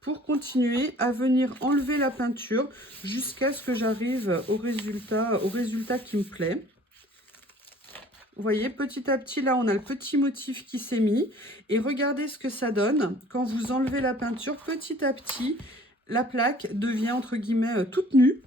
pour continuer à venir enlever la peinture jusqu'à ce que j'arrive au résultat qui me plaît. Vous voyez, petit à petit, là, on a le petit motif qui s'est mis. Et regardez ce que ça donne. Quand vous enlevez la peinture, petit à petit, la plaque devient, entre guillemets, toute nue.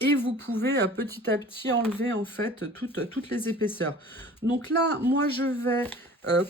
Et vous pouvez petit à petit enlever, en fait, toutes les épaisseurs. Donc là, moi, je vais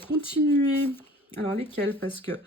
continuer. Alors, lesquelles? Parce que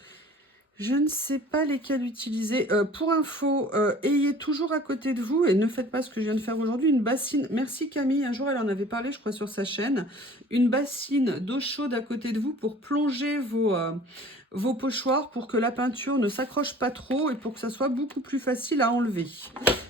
je ne sais pas lesquels utiliser. Pour info, ayez toujours à côté de vous, et ne faites pas ce que je viens de faire aujourd'hui, une bassine. Merci Camille, un jour elle en avait parlé, je crois, sur sa chaîne. Une bassine d'eau chaude à côté de vous pour plonger vos pochoirs, pour que la peinture ne s'accroche pas trop et pour que ça soit beaucoup plus facile à enlever.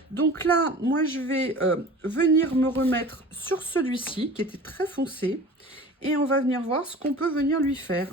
Donc là, moi je vais venir me remettre sur celui-ci, qui était très foncé, et on va venir voir ce qu'on peut venir lui faire.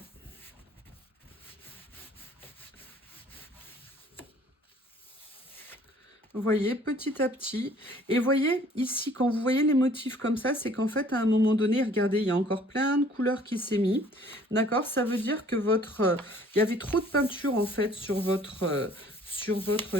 Vous voyez, petit à petit. Et voyez, ici, quand vous voyez les motifs comme ça, c'est qu'en fait, à un moment donné, regardez, il y a encore plein de couleurs qui s'est mis. D'accord? Ça veut dire que il y avait trop de peinture, en fait, sur votre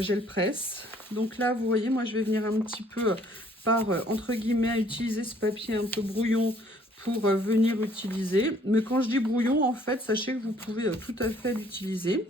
gel presse. Donc là, vous voyez, moi, je vais venir un petit peu par, entre guillemets, utiliser ce papier un peu brouillon pour venir utiliser. Mais quand je dis brouillon, en fait, sachez que vous pouvez tout à fait l'utiliser.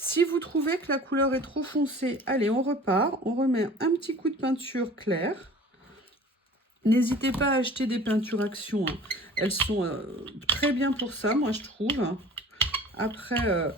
Si vous trouvez que la couleur est trop foncée, allez, on repart. On remet un petit coup de peinture claire. N'hésitez pas à acheter des peintures Action. Hein. Elles sont très bien pour ça, moi, je trouve. Après,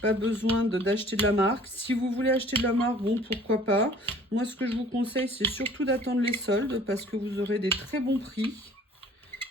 pas besoin d'acheter de la marque. Si vous voulez acheter de la marque, bon, pourquoi pas. Moi, ce que je vous conseille, c'est surtout d'attendre les soldes parce que vous aurez des très bons prix.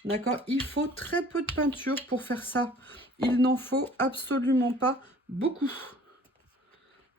D'accord? Il faut très peu de peinture pour faire ça. Il n'en faut absolument pas beaucoup.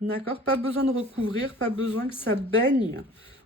D'accord, pas besoin de recouvrir, pas besoin que ça baigne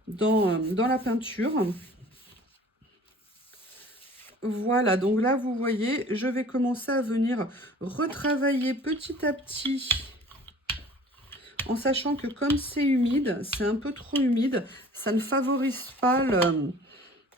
dans la peinture. Voilà, donc là, vous voyez, je vais commencer à venir retravailler petit à petit, en sachant que comme c'est humide, c'est un peu trop humide, ça ne favorise pas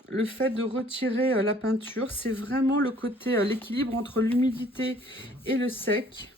le fait de retirer la peinture. C'est vraiment le côté, l'équilibre entre l'humidité et le sec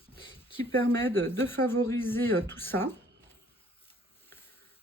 qui permet de favoriser tout ça.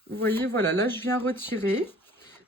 Vous voyez, voilà, là, je viens retirer.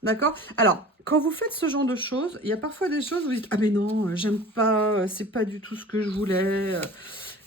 D'accord? Alors, quand vous faites ce genre de choses, il y a parfois des choses où vous dites « Ah, mais non, j'aime pas, c'est pas du tout ce que je voulais. »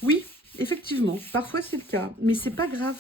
Oui, effectivement, parfois c'est le cas, mais c'est pas grave.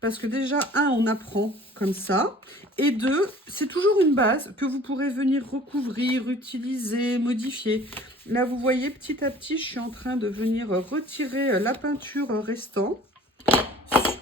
Parce que déjà, un, on apprend comme ça. Et deux, c'est toujours une base que vous pourrez venir recouvrir, utiliser, modifier. Là, vous voyez, petit à petit, je suis en train de venir retirer la peinture restante.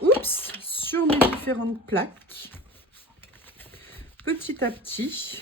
oups, sur mes différentes plaques, petit à petit.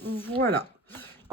Voilà.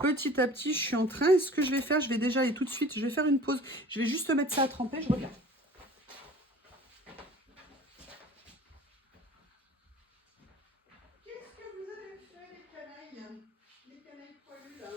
Petit à petit, je suis en train. Et ce que je vais faire, je vais déjà aller tout de suite. Je vais faire une pause. Je vais juste mettre ça à tremper. Je reviens. Qu'est-ce que vous avez fait, les canailles? Les canailles poilues, là.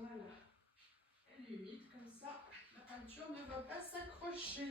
Voilà. Elle est humide, comme ça, la peinture ne va pas s'accrocher.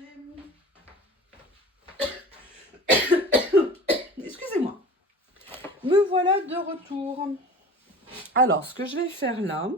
Excusez-moi. Me voilà de retour. Alors, ce que je vais faire là,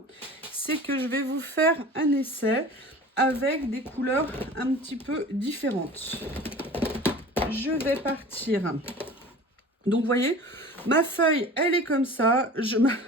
c'est que je vais vous faire un essai avec des couleurs un petit peu différentes. Je vais partir. Donc, vous voyez, ma feuille, elle est comme ça.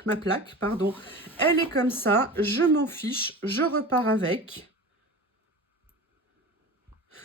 Ma plaque, pardon, elle est comme ça. Je m'en fiche. Je repars avec.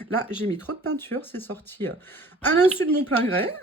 Là, j'ai mis trop de peinture. C'est sorti à l'insu de mon plein gré.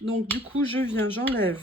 Donc, du coup, je viens, j'enlève.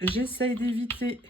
J'essaye d'éviter.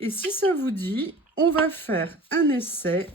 Et si ça vous dit, on va faire un essai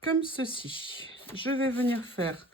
comme ceci. Je vais venir faire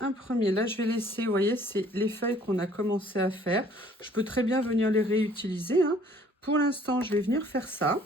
un premier. Là, je vais laisser, vous voyez, c'est les feuilles qu'on a commencé à faire. Je peux très bien venir les réutiliser, hein. Pour l'instant, je vais venir faire ça.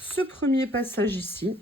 Ce premier passage ici.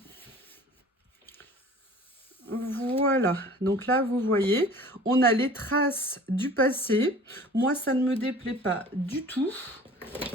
Voilà, donc là, vous voyez, on a les traces du passé. Moi, ça ne me déplaît pas du tout.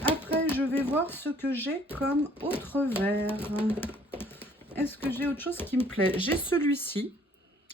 Après, je vais voir ce que j'ai comme autre vert. Est-ce que j'ai autre chose qui me plaît? J'ai celui-ci.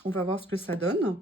On va voir ce que ça donne.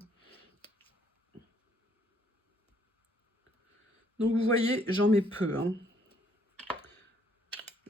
Donc, vous voyez, j'en mets peu, hein.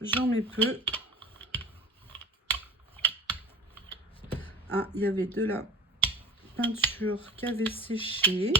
J'en mets peu. Ah, il y avait de la peinture qui avait séché.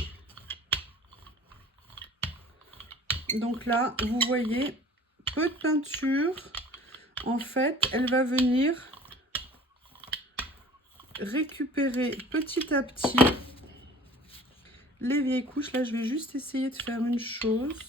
Donc là, vous voyez, peu de peinture. En fait, elle va venir récupérer petit à petit les vieilles couches. Là, je vais juste essayer de faire une chose.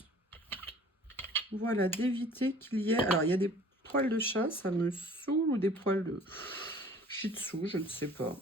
Voilà, d'éviter qu'il y ait... Alors, il y a des poils de chat, ça me saoule, ou des poils de shih tzu, je ne sais pas.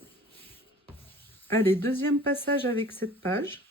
Allez, deuxième passage avec cette page.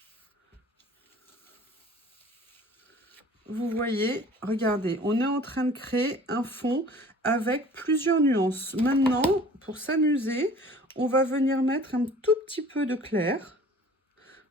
Vous voyez, regardez, on est en train de créer un fond avec plusieurs nuances. Maintenant, pour s'amuser, on va venir mettre un tout petit peu de clair.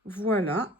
Voilà.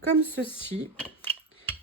Comme ceci.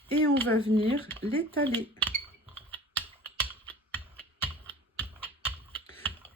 Et on va venir l'étaler.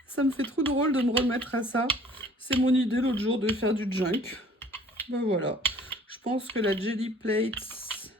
Ça me fait trop drôle de me remettre à ça. C'est mon idée l'autre jour de faire du junk. Ben voilà. Je pense que la Jelly Plates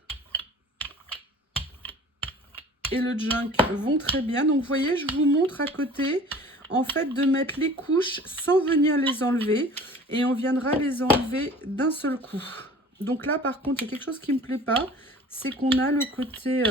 et le junk vont très bien. Donc, vous voyez, je vous montre à côté, en fait, de mettre les couches sans venir les enlever. Et on viendra les enlever d'un seul coup. Donc là, par contre, il y a quelque chose qui ne me plaît pas. C'est qu'on a le côté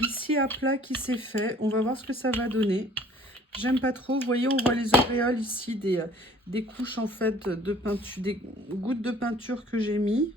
ici à plat qui s'est fait. On va voir ce que ça va donner. J'aime pas trop. Vous voyez, on voit les auréoles ici des couches en fait de peinture, des gouttes de peinture que j'ai mis.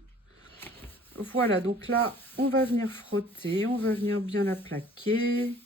Voilà, donc là, on va venir frotter, on va venir bien la plaquer.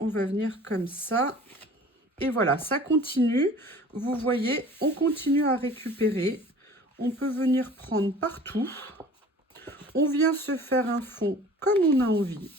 On va venir comme ça. Et voilà, ça continue. Vous voyez, on continue à récupérer. On peut venir prendre partout. On vient se faire un fond comme on a envie.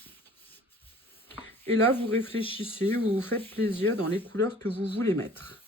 Et là, vous réfléchissez, vous vous faites plaisir dans les couleurs que vous voulez mettre.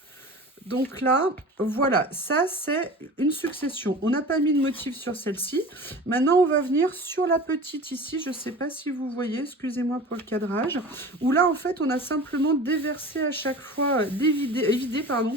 Donc là, voilà, ça c'est une succession. On n'a pas mis de motif sur celle-ci. Maintenant, on va venir sur la petite ici. Je ne sais pas si vous voyez, excusez-moi pour le cadrage. Où là, en fait, on a simplement déversé à chaque fois, évidé, pardon,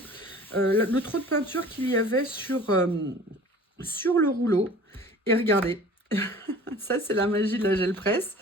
le trop de peinture qu'il y avait sur le rouleau. Et regardez, Ça, c'est la magie de la gel presse.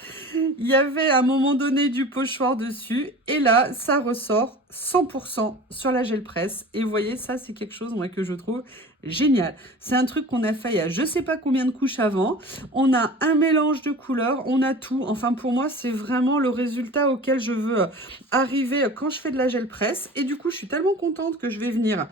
Il y avait à un moment donné du pochoir dessus. Et là, ça ressort 100% sur la gel presse. Et vous voyez, ça, c'est quelque chose, moi, que je trouve génial. C'est un truc qu'on a fait il y a je sais pas combien de couches avant. On a un mélange de couleurs, on a tout. Enfin, pour moi, c'est vraiment le résultat auquel je veux arriver quand je fais de la gel presse. Et du coup, je suis tellement contente que je vais venir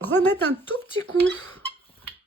remettre un tout petit coup,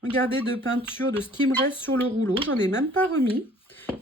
regardez, de peinture de ce qui me reste sur le rouleau. J'en ai même pas remis.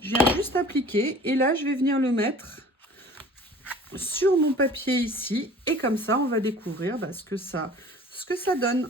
Je viens juste appliquer et là, je vais venir le mettre sur mon papier ici. Et comme ça, on va découvrir ce que ça donne.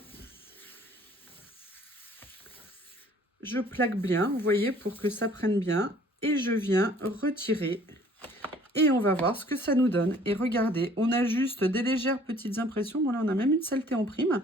Je plaque bien, vous voyez, pour que ça prenne bien. Et je viens retirer. Et on va voir ce que ça nous donne. Et regardez, on a juste des légères petites impressions. Bon, là, on a même une saleté en prime.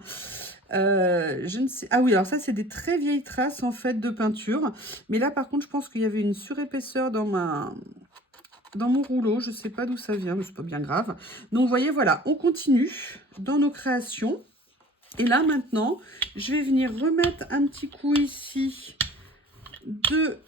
Je ne sais... Ah oui, alors ça, c'est des très vieilles traces, en fait, de peinture. Mais là, par contre, je pense qu'il y avait une surépaisseur dans mon rouleau. Je ne sais pas d'où ça vient, mais c'est pas bien grave. Donc, vous voyez, voilà, on continue dans nos créations. Et là, maintenant, je vais venir remettre un petit coup ici de...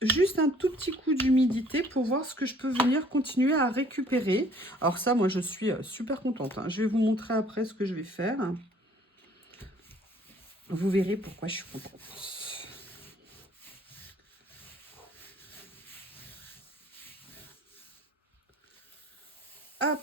Juste un tout petit coup d'humidité pour voir ce que je peux venir continuer à récupérer. Alors ça, moi, je suis super contente, hein. Je vais vous montrer après ce que je vais faire. Vous verrez pourquoi je suis contente. Hop.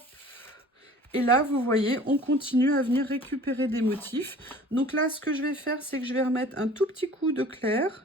Et là, vous voyez, on continue à venir récupérer des motifs. Donc là, ce que je vais faire, c'est que je vais remettre un tout petit coup de clair.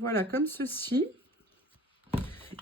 Voilà, comme ceci.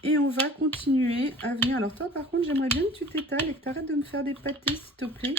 Et on va continuer à venir. Alors toi, par contre, j'aimerais bien que tu t'étales et que tu arrêtes de me faire des pâtés, s'il te plaît.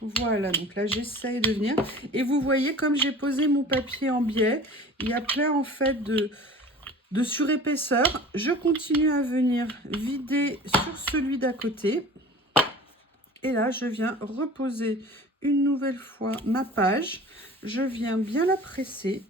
Voilà, donc là, j'essaye de venir. Et vous voyez, comme j'ai posé mon papier en biais, il y a plein, en fait, de surépaisseur. Je continue à venir vider sur celui d'à côté. Et là, je viens reposer une nouvelle fois ma page. Je viens bien la presser.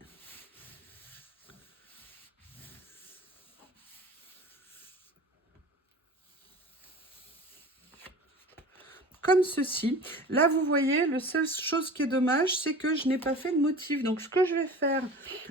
Comme ceci. Là, vous voyez, la seule chose qui est dommage, c'est que je n'ai pas fait de motif. Donc, ce que je vais faire...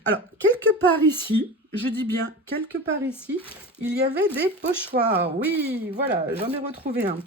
Alors, quelque part ici, je dis bien quelque part ici, il y avait des pochoirs. Oui, voilà, j'en ai retrouvé un.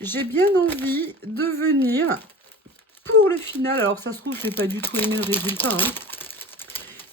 J'ai bien envie de venir pour le final. Alors, ça se trouve, je n'ai pas du tout aimé le résultat, hein.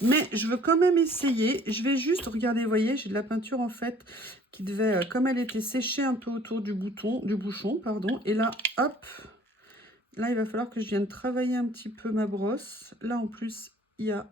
Mais je veux quand même essayer. Je vais juste, regardez, vous voyez, j'ai de la peinture en fait qui devait, comme elle était séchée un peu autour du bouchon, pardon. Et là, hop, là, il va falloir que je vienne travailler un petit peu ma brosse. Là, en plus, il y a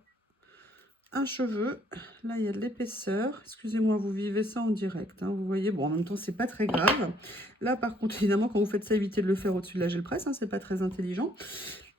un cheveu. Là, il y a de l'épaisseur. Excusez-moi, vous vivez ça en direct, hein, vous voyez. Bon, en même temps, c'est pas très grave. Là, par contre, évidemment, quand vous faites ça, évitez de le faire au-dessus de la gel presse, hein, c'est pas très intelligent.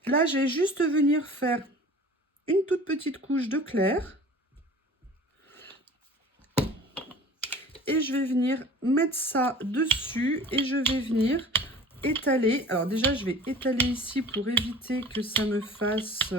Là, je vais juste venir faire une toute petite couche de clair. Et je vais venir mettre ça dessus et je vais venir étaler. Alors déjà, je vais étaler ici pour éviter que ça me fasse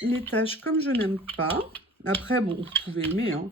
les taches comme je n'aime pas. Après, bon, vous pouvez aimer, hein.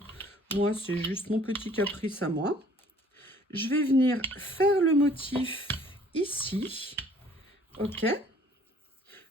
Moi, c'est juste mon petit caprice à moi. Je vais venir faire le motif ici. Ok.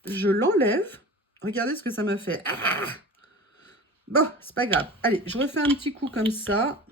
Je l'enlève. Regardez ce que ça m'a fait. Ah, bon, c'est pas grave. Allez, je refais un petit coup comme ça.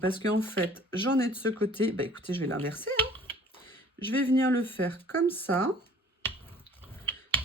Parce qu'en fait, j'en ai de ce côté. Bah écoutez, je vais l'inverser, hein. Je vais venir le faire comme ça.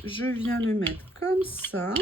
Je viens le mettre comme ça.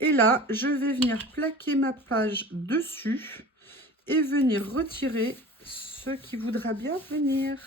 Et là, je vais venir plaquer ma page dessus et venir retirer ce qui voudra bien venir.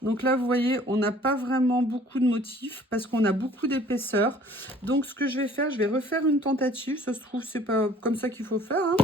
Donc là, vous voyez, on n'a pas vraiment beaucoup de motifs parce qu'on a beaucoup d'épaisseur. Donc, ce que je vais faire, je vais refaire une tentative. Ça se trouve, c'est pas comme ça qu'il faut faire, hein.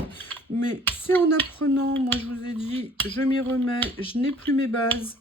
Mais c'est en apprenant. Moi, je vous ai dit, je m'y remets. Je n'ai plus mes bases.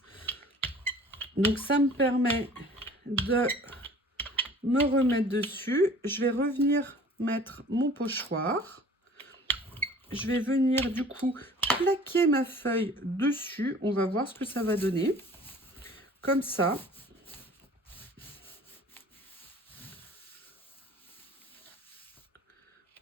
Donc, ça me permet de me remettre dessus. Je vais revenir mettre mon pochoir. Je vais venir, du coup, plaquer ma feuille dessus. On va voir ce que ça va donner. Comme ça.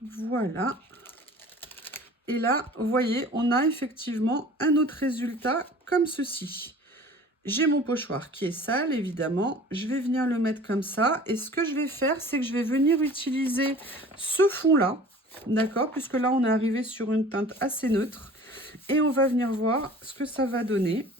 Voilà. Et là, vous voyez, on a effectivement un autre résultat comme ceci. J'ai mon pochoir qui est sale, évidemment. Je vais venir le mettre comme ça. Et ce que je vais faire, c'est que je vais venir utiliser ce fond-là. D'accord? Puisque là, on est arrivé sur une teinte assez neutre. Et on va venir voir ce que ça va donner.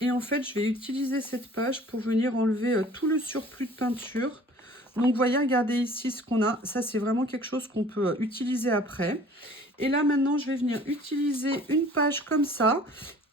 Et en fait, je vais utiliser cette page pour venir enlever tout le surplus de peinture. Donc, vous voyez, regardez ici ce qu'on a. Ça, c'est vraiment quelque chose qu'on peut utiliser après. Et là, maintenant, je vais venir utiliser une page comme ça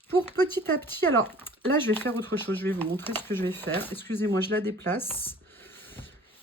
pour petit à petit. Alors, là, je vais faire autre chose. Je vais vous montrer ce que je vais faire. Excusez-moi, je la déplace.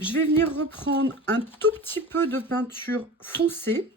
Je vais venir reprendre un tout petit peu de peinture foncée.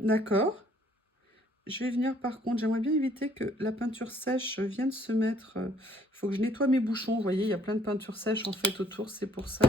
D'accord? Je vais venir, par contre, j'aimerais bien éviter que la peinture sèche vienne se mettre. Il faut que je nettoie mes bouchons. Vous voyez, il y a plein de peinture sèche en fait autour. C'est pour ça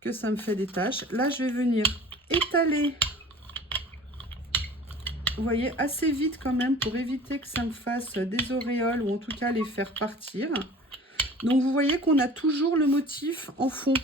que ça me fait des taches. Là, je vais venir étaler, vous voyez, assez vite quand même pour éviter que ça me fasse des auréoles ou en tout cas les faire partir. Donc, vous voyez qu'on a toujours le motif en fond.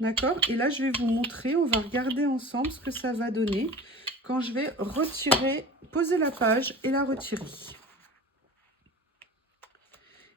D'accord? Et là, je vais vous montrer, on va regarder ensemble ce que ça va donner quand je vais retirer, poser la page et la retirer.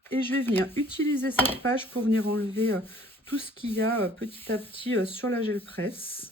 Et je vais venir utiliser cette page pour venir enlever tout ce qu'il y a petit à petit sur la gel presse.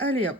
Allez hop.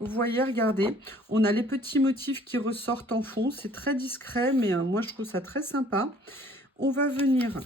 Vous voyez, regardez, on a les petits motifs qui ressortent en fond. C'est très discret, mais moi je trouve ça très sympa. On va venir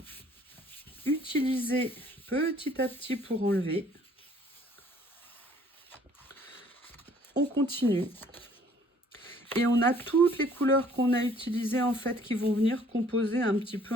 utiliser petit à petit pour enlever. On continue. Et on a toutes les couleurs qu'on a utilisées en fait qui vont venir composer un petit peu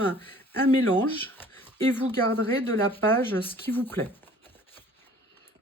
un mélange. Et vous garderez de la page ce qui vous plaît.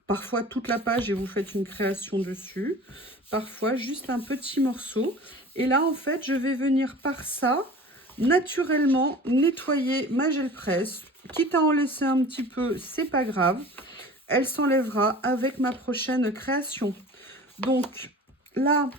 Parfois toute la page et vous faites une création dessus. Parfois juste un petit morceau. Et là en fait je vais venir par ça naturellement nettoyer ma gel presse. Quitte à en laisser un petit peu, c'est pas grave. Elle s'enlèvera avec ma prochaine création. Donc là,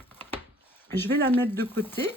je vais la mettre de côté.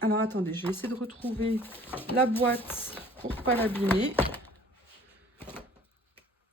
Alors attendez, je vais essayer de retrouver la boîte pour ne pas l'abîmer.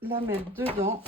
La mettre dedans.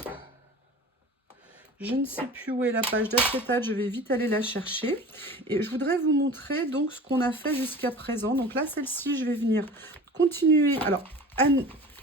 Je ne sais plus où est la page d'acétate, je vais vite aller la chercher. Et je voudrais vous montrer donc ce qu'on a fait jusqu'à présent. Donc là, celle-ci, je vais venir continuer alors à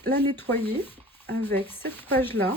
la nettoyer avec cette page-là.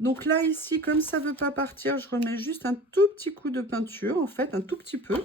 Donc là, ici, comme ça ne veut pas partir, je remets juste un tout petit coup de peinture, en fait, un tout petit peu.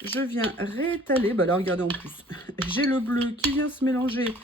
Je viens réétaler. Bah là, regardez en plus, j'ai le bleu qui vient se mélanger.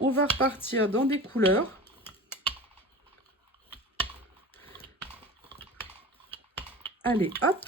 On va repartir dans des couleurs. Allez, hop.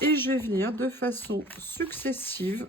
Et je vais venir de façon successive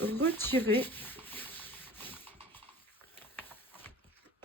retirer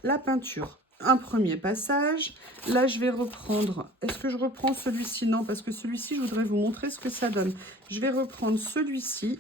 la peinture. Un premier passage. Là, je vais reprendre. Est-ce que je reprends celui-ci? Non, parce que celui-ci, je voudrais vous montrer ce que ça donne. Je vais reprendre celui-ci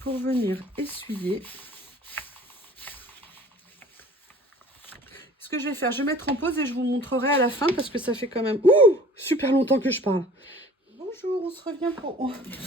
pour venir essuyer. Ce que je vais faire, je vais mettre en pause et je vous montrerai à la fin parce que ça fait quand même super longtemps que je parle. Bonjour, on se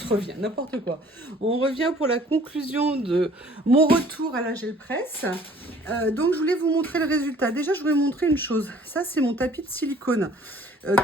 revient n'importe quoi. On revient pour la conclusion de mon retour à la gel presse. Donc je voulais vous montrer le résultat. Déjà, je voulais vous montrer une chose. Ça, c'est mon tapis de silicone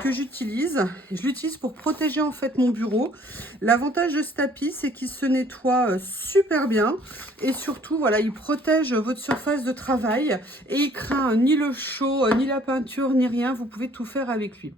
que j'utilise. Je l'utilise pour protéger en fait mon bureau. L'avantage de ce tapis, c'est qu'il se nettoie super bien. Et surtout, voilà, il protège votre surface de travail. Et il craint ni le chaud, ni la peinture, ni rien. Vous pouvez tout faire avec lui.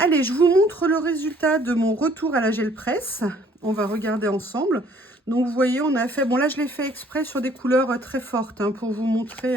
Allez, je vous montre le résultat de mon retour à la gel presse. On va regarder ensemble. Donc, vous voyez, on a fait... Bon, là, je l'ai fait exprès sur des couleurs très fortes hein, pour vous montrer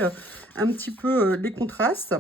un petit peu les contrastes.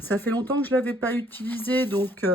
Ça fait longtemps que je ne l'avais pas utilisé, donc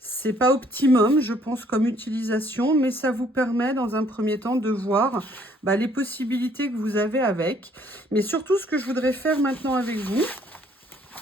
c'est pas optimum, je pense, comme utilisation. Mais ça vous permet, dans un premier temps, de voir les possibilités que vous avez avec. Mais surtout, ce que je voudrais faire maintenant avec vous,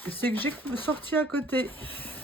c'est que j'ai sorti à côté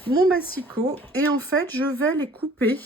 mon massicot et en fait je vais les couper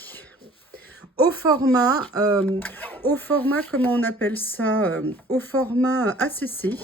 au format comment on appelle ça, au format ACC.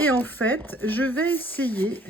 Et en fait je vais essayer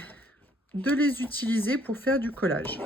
de les utiliser pour faire du collage.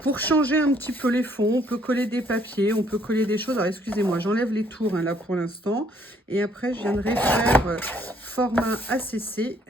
Pour changer un petit peu les fonds, on peut coller des papiers, on peut coller des choses. Alors excusez-moi, j'enlève les tours hein, là pour l'instant. Et après, je viendrai faire format ACC.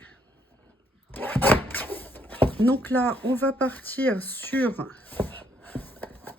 Donc là, on va partir sur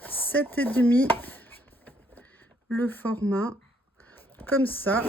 7,5 le format, comme ça.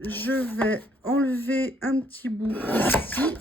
Je vais enlever un petit bout ici.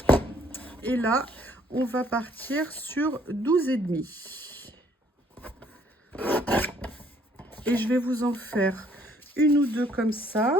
Et là, on va partir sur 12,5. Et je vais vous en faire une ou deux comme ça.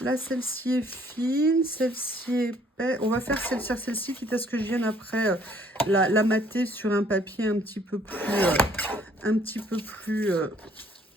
Là, celle-ci est fine, celle-ci est épais. On va faire celle-ci, quitte à ce que je vienne après la mater sur un papier un petit peu plus,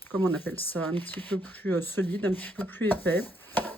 comment on appelle ça, un petit peu plus solide, un petit peu plus épais.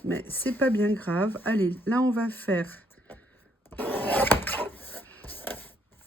Mais c'est pas bien grave. Allez, là, on va faire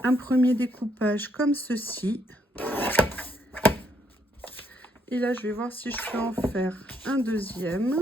un premier découpage comme ceci. Et là, je vais voir si je peux en faire un deuxième.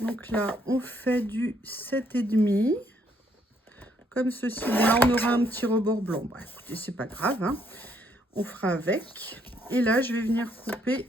Donc là, on fait du 7,5 comme ceci. Bon, là, on aura un petit rebord blanc. Bah, écoutez, c'est pas grave, hein. On fera avec. Et là, je vais venir couper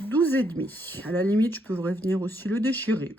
12,5. À la limite, je peux venir aussi le déchirer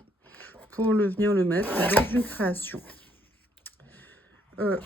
pour venir le mettre dans une création.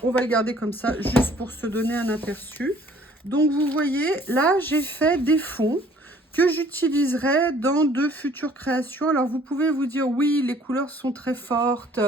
On va le garder comme ça, juste pour se donner un aperçu. Donc, vous voyez, là, j'ai fait des fonds que j'utiliserai dans de futures créations. Alors, vous pouvez vous dire, oui, les couleurs sont très fortes.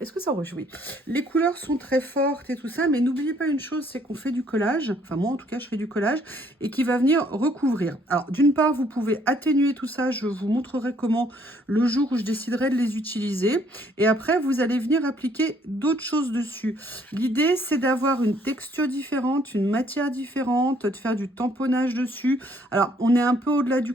Est-ce que ça réjouit? Les couleurs sont très fortes et tout ça, mais n'oubliez pas une chose, c'est qu'on fait du collage. Enfin, moi, en tout cas, je fais du collage et qui va venir recouvrir. Alors, d'une part, vous pouvez atténuer tout ça. Je vous montrerai comment le jour où je déciderai de les utiliser. Et après, vous allez venir appliquer d'autres choses dessus. L'idée, c'est d'avoir une texture différente, une matière différente, de faire du tamponnage dessus. Alors, on est un peu au-delà du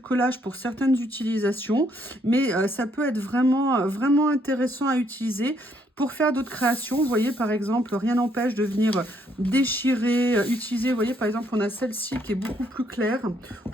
collage pour certaines utilisations, mais ça peut être vraiment intéressant à utiliser. Pour faire d'autres créations, vous voyez, par exemple, rien n'empêche de venir déchirer, utiliser. Vous voyez, par exemple, on a celle-ci qui est beaucoup plus claire.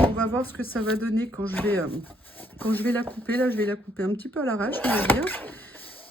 On va voir ce que ça va donner quand je vais la couper. Là, je vais la couper un petit peu à l'arrache, on va dire.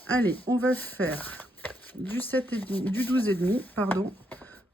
Allez, on va faire du 7,5, du 12,5, pardon.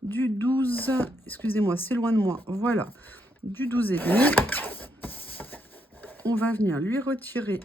Du 12, excusez-moi, c'est loin de moi. Voilà, du 12,5. On va venir lui retirer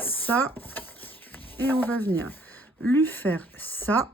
ça. Et on va venir lui faire ça.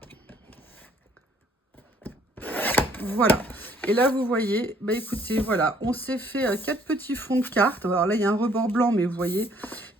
Voilà. Et là, vous voyez, bah écoutez, voilà, on s'est fait 4 petits fonds de cartes. Alors là, il y a un rebord blanc, mais vous voyez,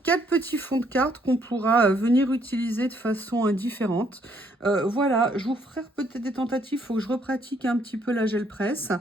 4 petits fonds de cartes qu'on pourra venir utiliser de façon différente. Voilà, je vous ferai peut-être des tentatives, il faut que je repratique un petit peu la gel presse.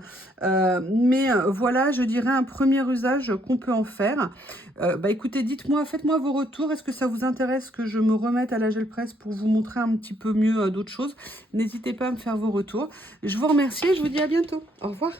Mais voilà, je dirais un premier usage qu'on peut en faire. Bah écoutez, dites-moi, faites-moi vos retours. Est-ce que ça vous intéresse que je me remette à la gel presse pour vous montrer un petit peu mieux d'autres choses? N'hésitez pas à me faire vos retours. Je vous remercie et je vous dis à bientôt. Au revoir.